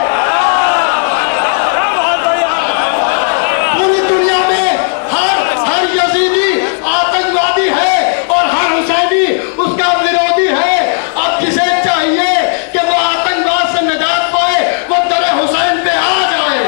पूरी दुनिया में हर यजीदी आतंकवादी है और हर हुसैनी उसका विरोधी है। अब जिसे चाहिए कि वो आतंकवाद से निजात पाए वो दर हुसैन पे आ जाए।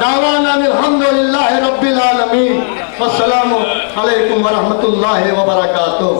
दावाना अल्हम्दुलिल्लाह रब्बिल आलमीन, अस्सलामु अलैकुम व रहमतुल्लाहि व बरकातुहू।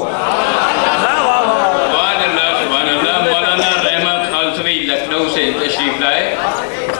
मौलाना रहमत खालसवी लखनऊ से तशरीफ लाए।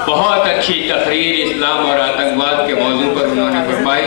बहुत अच्छी तकरीर इस्लाम और आतंकवाद के मौजू पर उन्होंने फरमाई।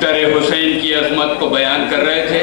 दर हुसैन की अजमत को बयान कर रहे थे।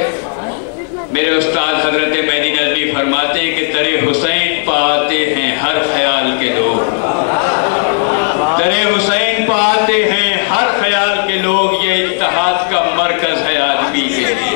मेरे उस्ताद हजरत मेहदी नज़मी फरमाते हैं कि दर हुसैन पाते हैं हर ख्याल के लोग। दर हुसैन पाते हैं हर ख्याल के लोग। ये इत्तेहाद का मरकज है आदमी के लिए।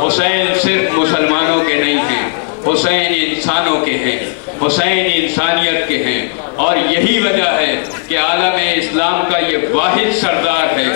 हुसैन सिर्फ मुसलमानों के नहीं हैं, हुसैन इंसानों के हैं, हुसैन इंसानियत के हैं। और यही वजह है कि आलम इस्लाम का ये वाहिद सरदार है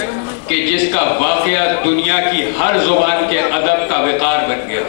कि जिसका वाक़या दुनिया की हर जुबान के अदब का विकार बन गया।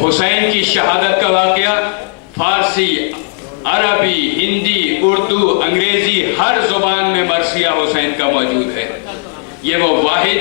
हुसैन की शहादत का वाक़या फारसी, अरबी, हिंदी, उर्दू, अंग्रेजी हर जुबान में मरसिया हुसैन का मौजूद है। ये वो वाहिद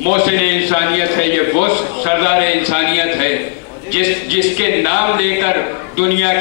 मोहसिन इंसानियत है, ये वो सरदार इंसानियत है जिसके नाम लेकर दुनिया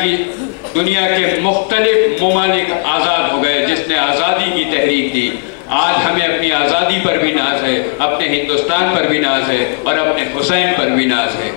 के मुख्तलिफ ममालिक आज़ाद हो गए, जिसने आज़ादी की तहरीक दी। आज हमें अपनी आज़ादी पर भी नाज है, अपने हिंदुस्तान पर भी नाज है और अपने हुसैन पर भी नाज है।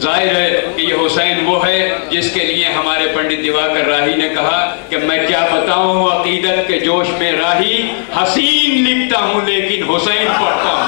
जाहिर है कि ये हुसैन वो है जिसके लिए हमारे पंडित दिवाकर राही ने कहा कि मैं क्या बताऊं अकीदत के जोश में राही, हसीन लिखता हूं लेकिन हुसैन पढ़ता हूं।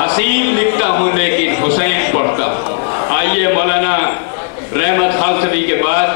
हसीन लिखता हूं लेकिन हुसैन पढ़ता हूं। आइए मौलाना रहमत खालसवी के बाद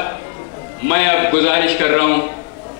मैं अब गुजारिश कर रहा हूं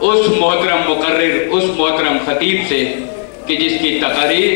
उस मोहतरम मुकर्रिर, उस मोहतरम खतीब से कि जिसकी तकरीर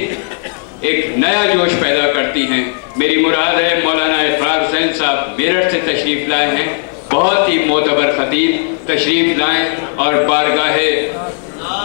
एक नया जोश पैदा करती हैं। मेरी मुराद है मौलाना इकरार हुसैन साहब मेरठ से तशरीफ लाए हैं। बहुत ही मोतबर खतीब तशरीफ लाएं और बारगाहे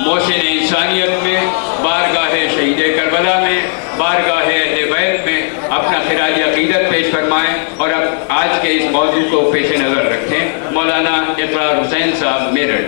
मोहसिन इंसानियत में, बारगाहे शहीद करबला में, बारगाहे अहले बैत में अपना खिराज अकीदत पेश फरमाएं और अब आज के इस मौजू को पेश नज़र रखें। मौलाना इकरार हुसैन साहब मेरठ।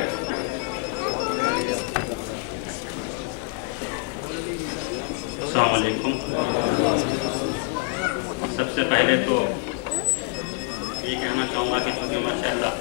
अस्सलाम वालेकुम। सबसे पहले तो ये कहना चाहूँगा कि चूँकि माशाअल्लाह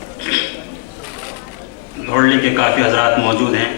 धौड़ली के काफ़ी हजरात मौजूद हैं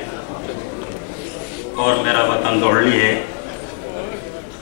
और मेरा वतन धौड़ली है।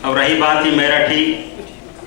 अब रही बात ही मेरठी,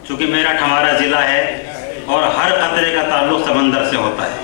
चूँकि मेरठ हमारा ज़िला है और हर खतरे का ताल्लुक़ समंदर से होता है।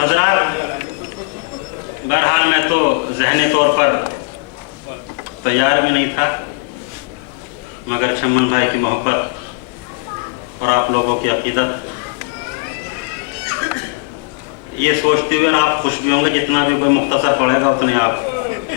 हजरात, बहरहाल मैं तो ज़हनी तौर पर तैयार भी नहीं था, मगर शम्मन भाई की मोहब्बत और आप लोगों की अकीदत ये सोचते हुए आप खुश भी होंगे, जितना भी कोई मुख्तसर पढ़ेगा उतने आप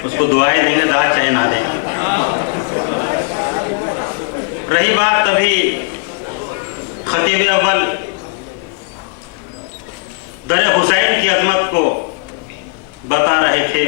उसको दुआएं देंगे, दाद चाहे ना देंगे। रही बात तभी खतीब अव्वल दर हुसैन की अजमत को बता रहे थे।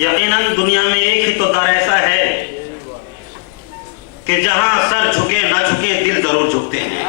यकीनन दुनिया में एक ही तो दर ऐसा है कि जहां सर झुके ना झुके दिल जरूर झुकते हैं,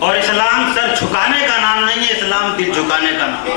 और इस्लाम सर झुकाने का नाम नहीं है, इस्लाम दिल झुकाने का नाम है।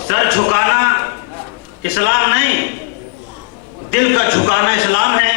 सर झुकाना इस्लाम नहीं, दिल का झुकाना इस्लाम है,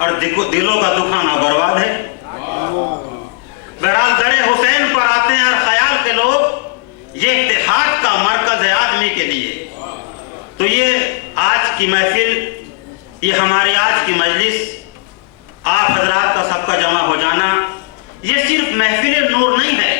और दिलों का दुखाना बर्बाद है। बहरहाल दर हुसैन पर आते हैं और ख्याल के लोग, ये इत्तेहाद का मरकज है आदमी के लिए। तो ये आज की महफिल, ये हमारी आज की मजलिस, आप हजरात का सबका जमा हो जाना, ये सिर्फ महफिल नूर नहीं है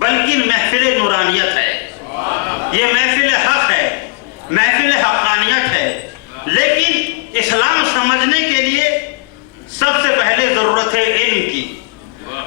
बल्कि महफिल नूरानियत है। ये महफिल हक है, महफिल हक्कानियत है। लेकिन इस्लाम समझने के लिए सबसे पहले जरूरत है इल्म की।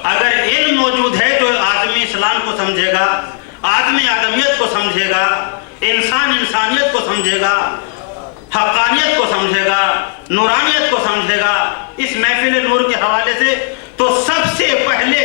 अगर इल्म मौजूद है तो आदमी इस्लाम को समझेगा, आदमी आदमियत को समझेगा, इंसान इंसानियत को समझेगा, हक्कानियत को समझेगा, नूरानियत को समझेगा। इस महफिल नूर के हवाले से तो सबसे पहले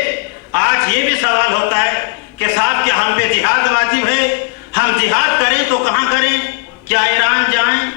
आज ये भी सवाल होता है कि साहब क्या हम पे जिहाद वाजिब है? हम जिहाद करें तो कहां करें? क्या ईरान जाएं,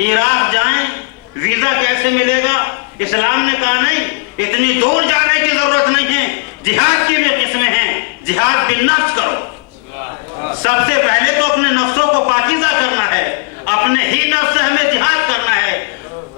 इराक जाएं? वीजा कैसे मिलेगा? इस्लाम ने कहा नहीं, इतनी दूर जाने की जरूरत नहीं है। जिहाद की भी किस्में हैं। जिहाद बिन नफ्स करो। सबसे पहले तो अपने नफ्सों को पाकीज़ा करना है, अपने ही नफ्स से हमें जिहाद करना है।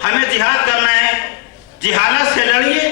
हमें जिहाद करना है, जिहालत से लड़िए,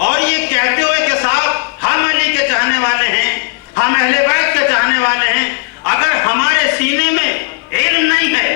और ये कहते हुए कि साहब हम अली के चाहने वाले हैं, हम अहले बैत के चाहने वाले हैं। अगर हमारे सीने में इल्म नहीं है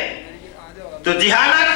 तो जिहालत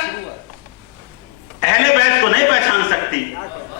अहले बैत को नहीं पहचान सकती।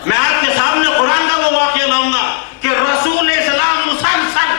मैं आपके सामने कुरान का वो वाक़या लाऊंगा कि रसूल इस्लाम मुसलसल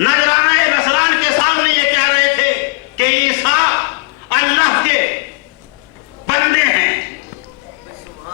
नजराना नसरान के सामने ये कह रहे थे कि ईसा अल्लाह के बंदे हैं।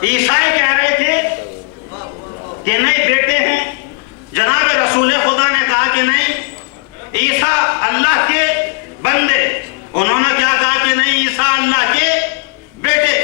ईसाई कह रहे थे कि नहीं बेटे हैं। जनाब रसूल खुदा ने कहा कि नहीं, ईसा अल्लाह के बंदे। उन्होंने क्या कहा कि नहीं, ईसा अल्लाह के बेटे।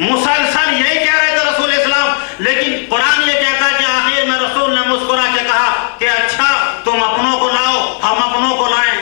मुसलसल यही कह रहे थे रसूल इस्लाम। लेकिन कुरान ये कहता है कि आखिर में रसूल ने मुस्कुरा के कहा कि अच्छा तुम अपनों को लाओ, हम अपनों को लाएं।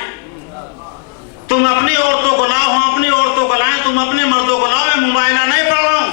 तुम अपनी औरतों को लाओ, हम अपनी औरतों को लाएं। तुम अपने मर्दों को लाओ। मैं मुबाहिला नहीं पढ़ रहा हूं,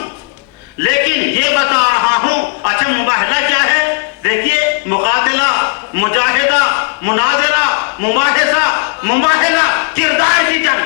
लेकिन ये बता रहा हूं। अच्छा मुबाहिला क्या है? देखिए, मुकातिला, मुजाहिदा, मुनाजरा, मुबाहिसा, मुबाहिला, किरदार की जंग।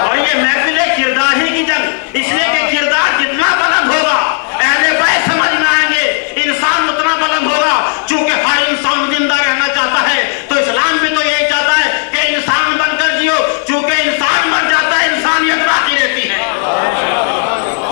और ये महफिल है किरदार ही की जंग। इसलिए कि किरदार जितना बुलंद होगा अहले बैत समझ में आएंगे, इंसान उतना बुलंद होगा। चूंकि हर इंसान जिंदा रहना चाहता है, तो इस्लाम भी तो यही चाहता है कि इंसान बनकर जियो। चूंकि इंसान मर जाता है, इंसानियत बाकी रहती है।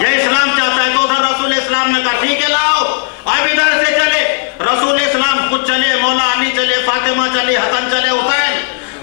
यह इस्लाम चाहता है। तो उधर रसूल इस्लाम ने कहा ठीक है लाओ। अब इधर से चले रसूल इस्लाम, खुद चले, मौला अली चले, फातिमा चले, हसन चले, हुसैन।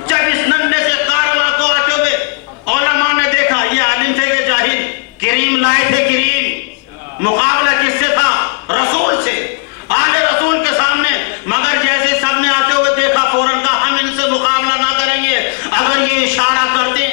जब इस नन्हे से कारवां को आते हुए उलमा ने देखा, ये आलिम थे कि जाहिल, करीम लाए थे करीम। मुकाबला किससे था? रसूल से। आले रसूल के सामने। मगर जैसे सबने आते हुए देखा, फौरन कहा हम इनसे मुकाबला ना करेंगे। अगर ये इशारा करते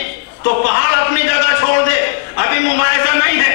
तो पहाड़ अपनी जगह छोड़ दे। अभी मुबाहिसा नहीं है,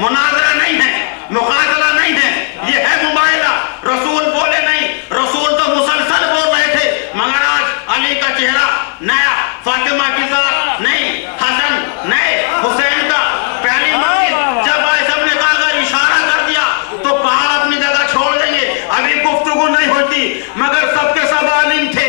मुनाजरा नहीं है, मुकाबला नहीं है, ये है मुबाहिला। रसूल बोले नहीं, रसूल तो मुसलसल बोल रहे थे। मगर आज अली का चेहरा नया, फातिमा की साथ नहीं, हसन नहीं, हुसैन का पहली मंजिल। जब आए सबने कहा अगर इशारा कर दिया तो पहाड़ अपनी जगह छोड़ देंगे। अभी गुफ्तगू नहीं होती। मगर सबके सब आलिम थे,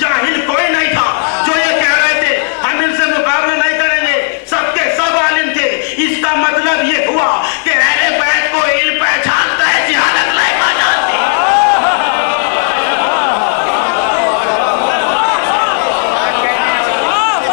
जाहिल कोई नहीं था जो ये कह रहे थे हम इनसे मुकाबला नहीं करेंगे। सबके सब आलिम थे। इसका मतलब ये हुआ कि अहले बैत को इल्म पहचानता है, जिहालत नहीं पहचानती।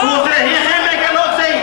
दूसरे ही खेमे के लोग सही,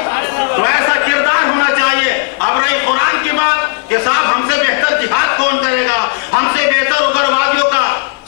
तो ऐसा किरदार होना चाहिए। अब रही कुरान की बात कि साहब हमसे बेहतर जिहाद कौन करेगा, हमसे बेहतर उग्रवादियों का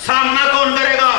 सामना कौन करेगा,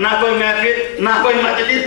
ना कोई महफिल, ना कोई मजलिस।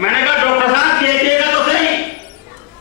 मैंने कहा डॉक्टर साहब देखिएगा तो सही,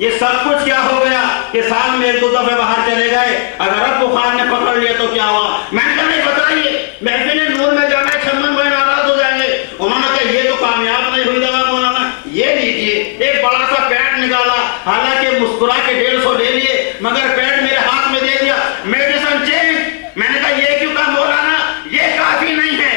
ये सब कुछ क्या हो गया कि साल में 1-2 दफे बाहर चले गए, अगर अब बुखार ने पकड़ लिया तो क्या हुआ? मैंने कहा नहीं बताइए, महफिल नूर में जाना है, छम्मन भाई नाराज हो जाएंगे। उन्होंने कहा ये तो कामयाब नहीं हुई दवा मौलाना, ये लीजिए। एक बड़ा सा पैड निकाला, हालांकि मुस्कुरा के 150 ले लिए, मगर पैड मेरे हाथ में दे दिया, मेडिसिन चेंज। मैंने कहा ये क्यों कहा मौलाना, ये काफी नहीं है,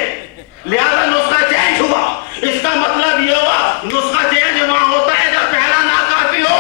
लिहाजा नुस्खा चेंज हुआ। इसका मतलब ये हुआ नुस्खा चेंज वहां होता है जब पहला ना काफी हो।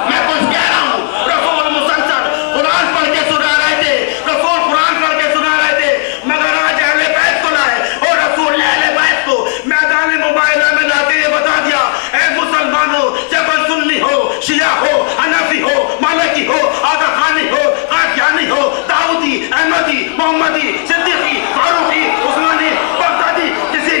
मैं कुछ कह रहा हूँ, रसूल मुसलसल कुरान पढ़ के सुना रहे थे, रसूल कुरान पढ़ के सुना रहे थे, मगर आज अहले बैत को लाए और रसूल ने अहले बैत को मैदान मुबाइला में लाके ये बता दिया, ऐ मुसलमानों, जब सुन्नी हो, शिया हो, हनफी हो, मालिकी हो, आगा खानी हो, कादियानी हो, दाऊदी, अहमदी, मोहम्मदी, सिद्दीकी, फारूकी, उस्मानी, बगदादी, किसी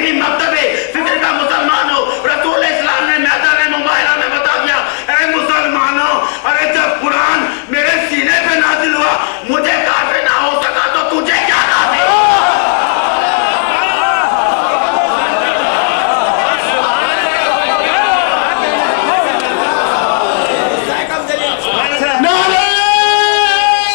भी मकतबे फिक्र का मुसलमान हो, रसूल इस्लाम ने मैदान मुबाइला में बता दिया, ऐ मुसलमानों, अरे जब कुरान मेरे सीने पे नाजिल हुआ, मुझे काफी ना हो सका तो तुझे क्या काफी?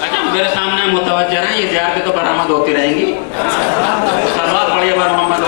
अच्छा मेरे सामने मुतवज्जह है, ये ज़ियारतें तो बरामद होती रहेंगी। सलवात पढ़िए पर मोहम्मद।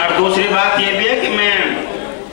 और दूसरी बात ये भी है कि मैं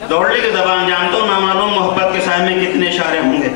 दौड़ने की ज़बान जानता हूँ, ना मालूम मोहब्बत के साय में कितने इशारे होंगे।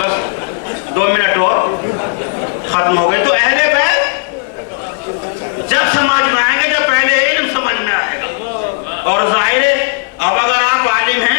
बस 2 मिनट और खत्म हो गए। तो अहले बैत जब समाज में आएंगे, जब पहले इल्म समझ में आएगा, और जाहिर है अब अगर आप आलिम हैं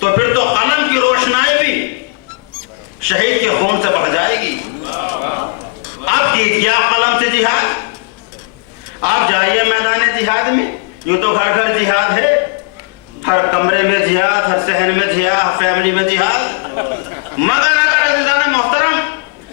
तो फिर तो कलम की रोशनाई भी शहीद के खून से बढ़ जाएगी। अब कीजिए आप कलम से जिहाद, आप जाइए मैदान जिहाद में। यूं तो घर घर जिहाद है, हर कमरे में जिहाद, हर सहन में जिहाद, हर फैमिली में जिहाद। मगर अगर अज़ीज़ान मोहतरम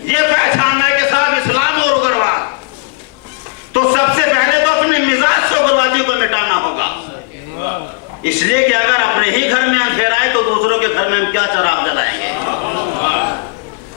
ये पहचानना है कि साहब इस्लाम और उग्रवाद, तो सबसे पहले तो अपने मिजाज से उग्रवादी को मिटाना होगा। इसलिए कि अगर अपने ही घर में अंधेरा है तो दूसरों के घर में हम क्या चराग जलाएंगे।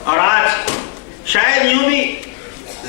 और आज शायद यूं भी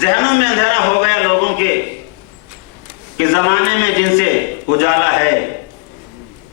जहनों में अंधेरा हो गया लोगों के कि जमाने में जिनसे उजाला है,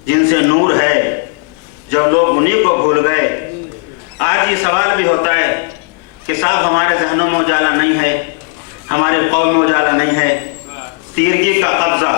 जिनसे नूर है, जब लोग उन्हीं को भूल गए। आज ये सवाल भी होता है कि साहब हमारे जहनों में उजाला नहीं है, हमारे कौम में उजाला नहीं है, तीरगी का कब्जा,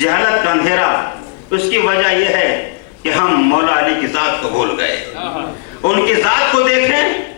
जहालत का अंधेरा। उसकी वजह यह है कि हम मौला अली की जात को भूल गए, उनकी जात को देखें।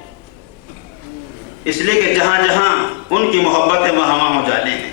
इसलिए कि जहां जहां उनकी मोहब्बत है वहां वहां उजाले हैं।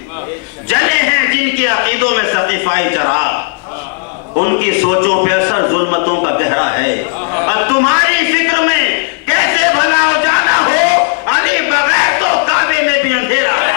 जले हैं जिनके अकीदों में सकीफाई चराग, उनकी सोचों पे असर जुल्मतों का गहरा है। और तुम्हारी फिक्र में कैसे भला उजाला हो, अली बगैर तो काबे में भी अंधेरा है।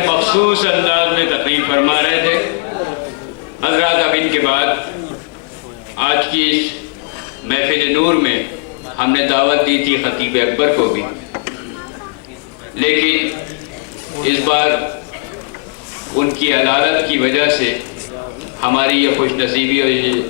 मखसूस अंदाज में तकरीर फरमा रहे थे। हजरात अब इनके बाद आज की इस महफिल नूर में हमने दावत दी थी खतीब अकबर को भी, लेकिन इस बार उनकी अदालत की वजह से हमारी ये खुशनसीबी और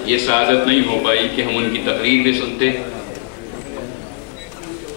ये सआदत नहीं हो पाई कि हम उनकी तकरीर भी सुनते।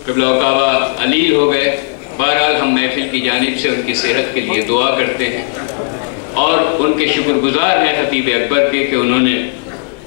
क़िबला काबा अलील हो गए। बहरहाल हम महफिल की जानिब से उनकी सेहत के लिए दुआ करते हैं और उनके शुक्रगुजार हैं खतीब अकबर के कि उन्होंने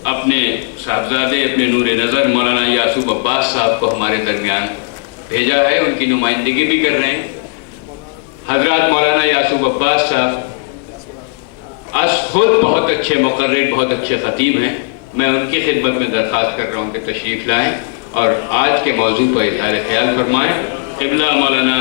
अपने साहबजादे, अपने नूर नज़र मौलाना यासूब अब्बास साहब को हमारे दरमियान भेजा है, उनकी नुमाइंदगी भी कर रहे हैं। हजरत मौलाना यासूब अब्बास साहब आज खुद बहुत अच्छे मुक़र्रिर, बहुत अच्छे खतीब हैं। मैं उनकी खिदमत में दरख्वास्त कर रहा हूँ कि तशरीफ़ लाएँ और आज के मौजू पर इज़हार ख्याल फरमाएँ। क़िबला मौलाना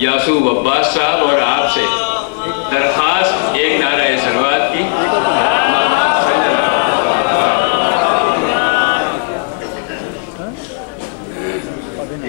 यासूब अब्बास साहब और आपसे दरख्वास्त एक नारा सलवात की।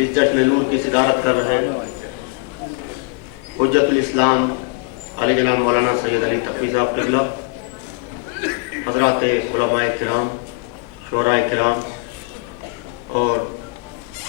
इस जश्न नूर की सिदारत कर रहे हैं हुज्जतुल इस्लाम अली जनाब मौलाना सैयद अली तक़वी साहब क़िबला, हज़रात उलमाए किराम, शोराए किराम और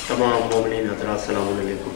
तमाम मोमिनीन हज़रात, अस्सलामु अलैकुम।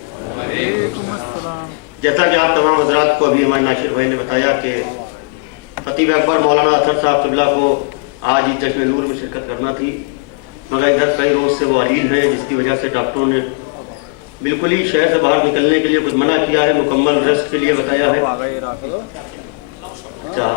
जैसा कि आप तमाम हजरात को अभी हमारे नासिर भाई ने बताया कि खतीब अकबर मौलाना असद साहब क़िबला को आज ही जश्न नूर में शिरकत करना थी, मगर इधर कई रोज़ से वो अलील हैं, जिसकी वजह से डॉक्टरों ने बिल्कुल ही शहर से बाहर निकलने के लिए कुछ मना किया है, मुकम्मल रेस्ट के लिए बताया है। अच्छा,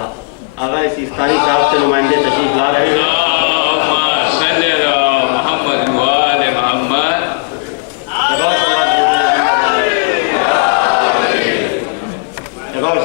आगा सिस्तानी साहब से नुमाइंदे तशरीफ ला रहे हैं।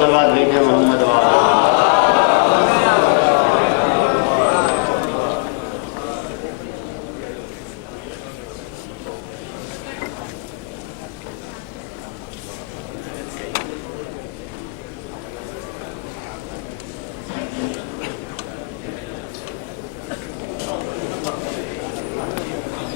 सलवात भेजे Mohammad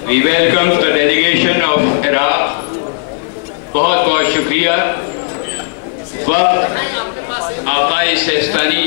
We welcome the delegation of Iraq. बहुत बहुत शुक्रिया। वक्त आकाई सिस्तानी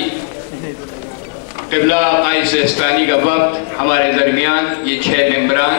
क़िबला आकाई सिस्तानी का वक्त हमारे दरमियान ये 6 मेंबरान,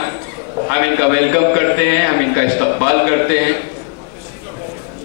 हम इनका वेलकम करते हैं, हम इनका इस्तकबाल करते हैं।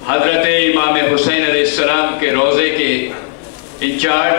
हज़रत इमाम हुसैन अलैहिस्सलाम के रोज़े के इंचार्ज,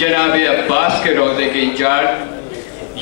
जनाब अब्बास के रोज़े के इंचार्ज,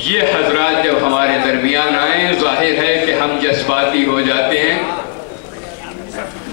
ये हजरात जब हमारे दरमियान आए, जाहिर है कि हम जज्बाती हो जाते हैं।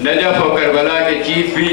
नजफ़ और करबला के चीफ भी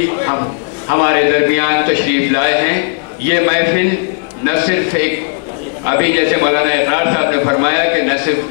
हमारे दरमियान तशरीफ़ लाए हैं। ये महफिल न सिर्फ एक, अभी जैसे मौलाना इकरार साहब ने फरमाया कि न सिर्फ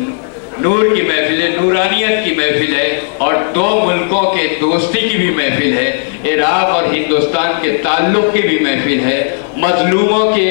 नूर की महफिल है, नूरानियत की महफिल है, और 2 मुल्कों के दोस्ती की भी महफिल है, इराक़ और हिंदुस्तान के ताल्लुक़ की भी महफिल है, मजलूमों के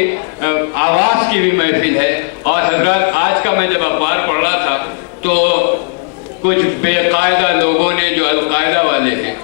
आवाज़ की भी महफिल है। और हजरत, आज का मैं जब अखबार पढ़ रहा था तो कुछ बेकायदा लोगों ने, जो अलकायदा वाले हैं,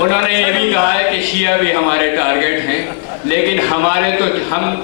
उन्होंने ये भी कहा है कि शिया भी हमारे टारगेट हैं, लेकिन हम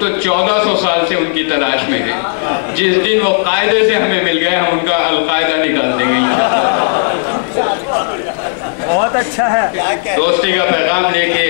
तो 1400 साल से उनकी तलाश में हैं। जिस दिन वो कायदे से हमें मिल गए, हम उनका अलकायदा निकाल देंगे। बहुत अच्छा है। दोस्ती का पैगाम लेके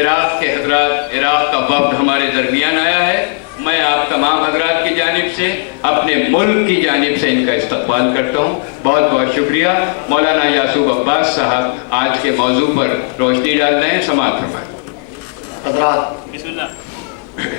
इराक़ के हजरात, इराक़ का वफ्द हमारे दरमियान आया है। मैं आप तमाम हजरात की जानिब से, अपने मुल्क की जानिब से इनका इस्तकबाल करता हूँ। बहुत बहुत शुक्रिया। मौलाना यासूब अब्बास साहब आज के मौजू पर रोशनी डाल रहे हैं, समाअत फरमाएं। हजरात,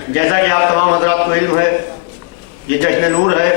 जैसा कि आप तमाम हजरात को इल्म है, ये जश्न नूर है,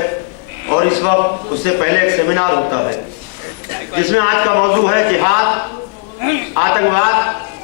और इस वक्त उससे पहले एक सेमिनार होता है जिसमें आज का मौजू है जिहाद, आतंकवाद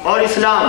और इस्लाम।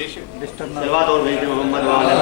सलवात और भेजे मोहम्मद वाले।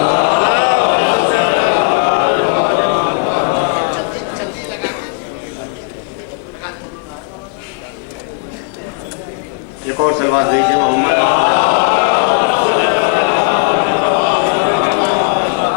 एक और सलवात भेजे मोहम्मद।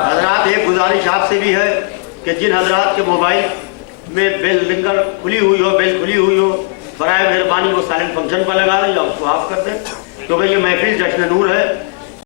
हजरात, एक गुजारिश आपसे भी है कि जिन हजरात के मोबाइल में बेल रिंगर खुली हुई हो, बेल खुली हुई हो, बराए मेहरबानी वो साइलेंट फंक्शन पर लगा दें या उसको ऑफ कर दें, क्योंकि ये महफिल जश्न नूर है।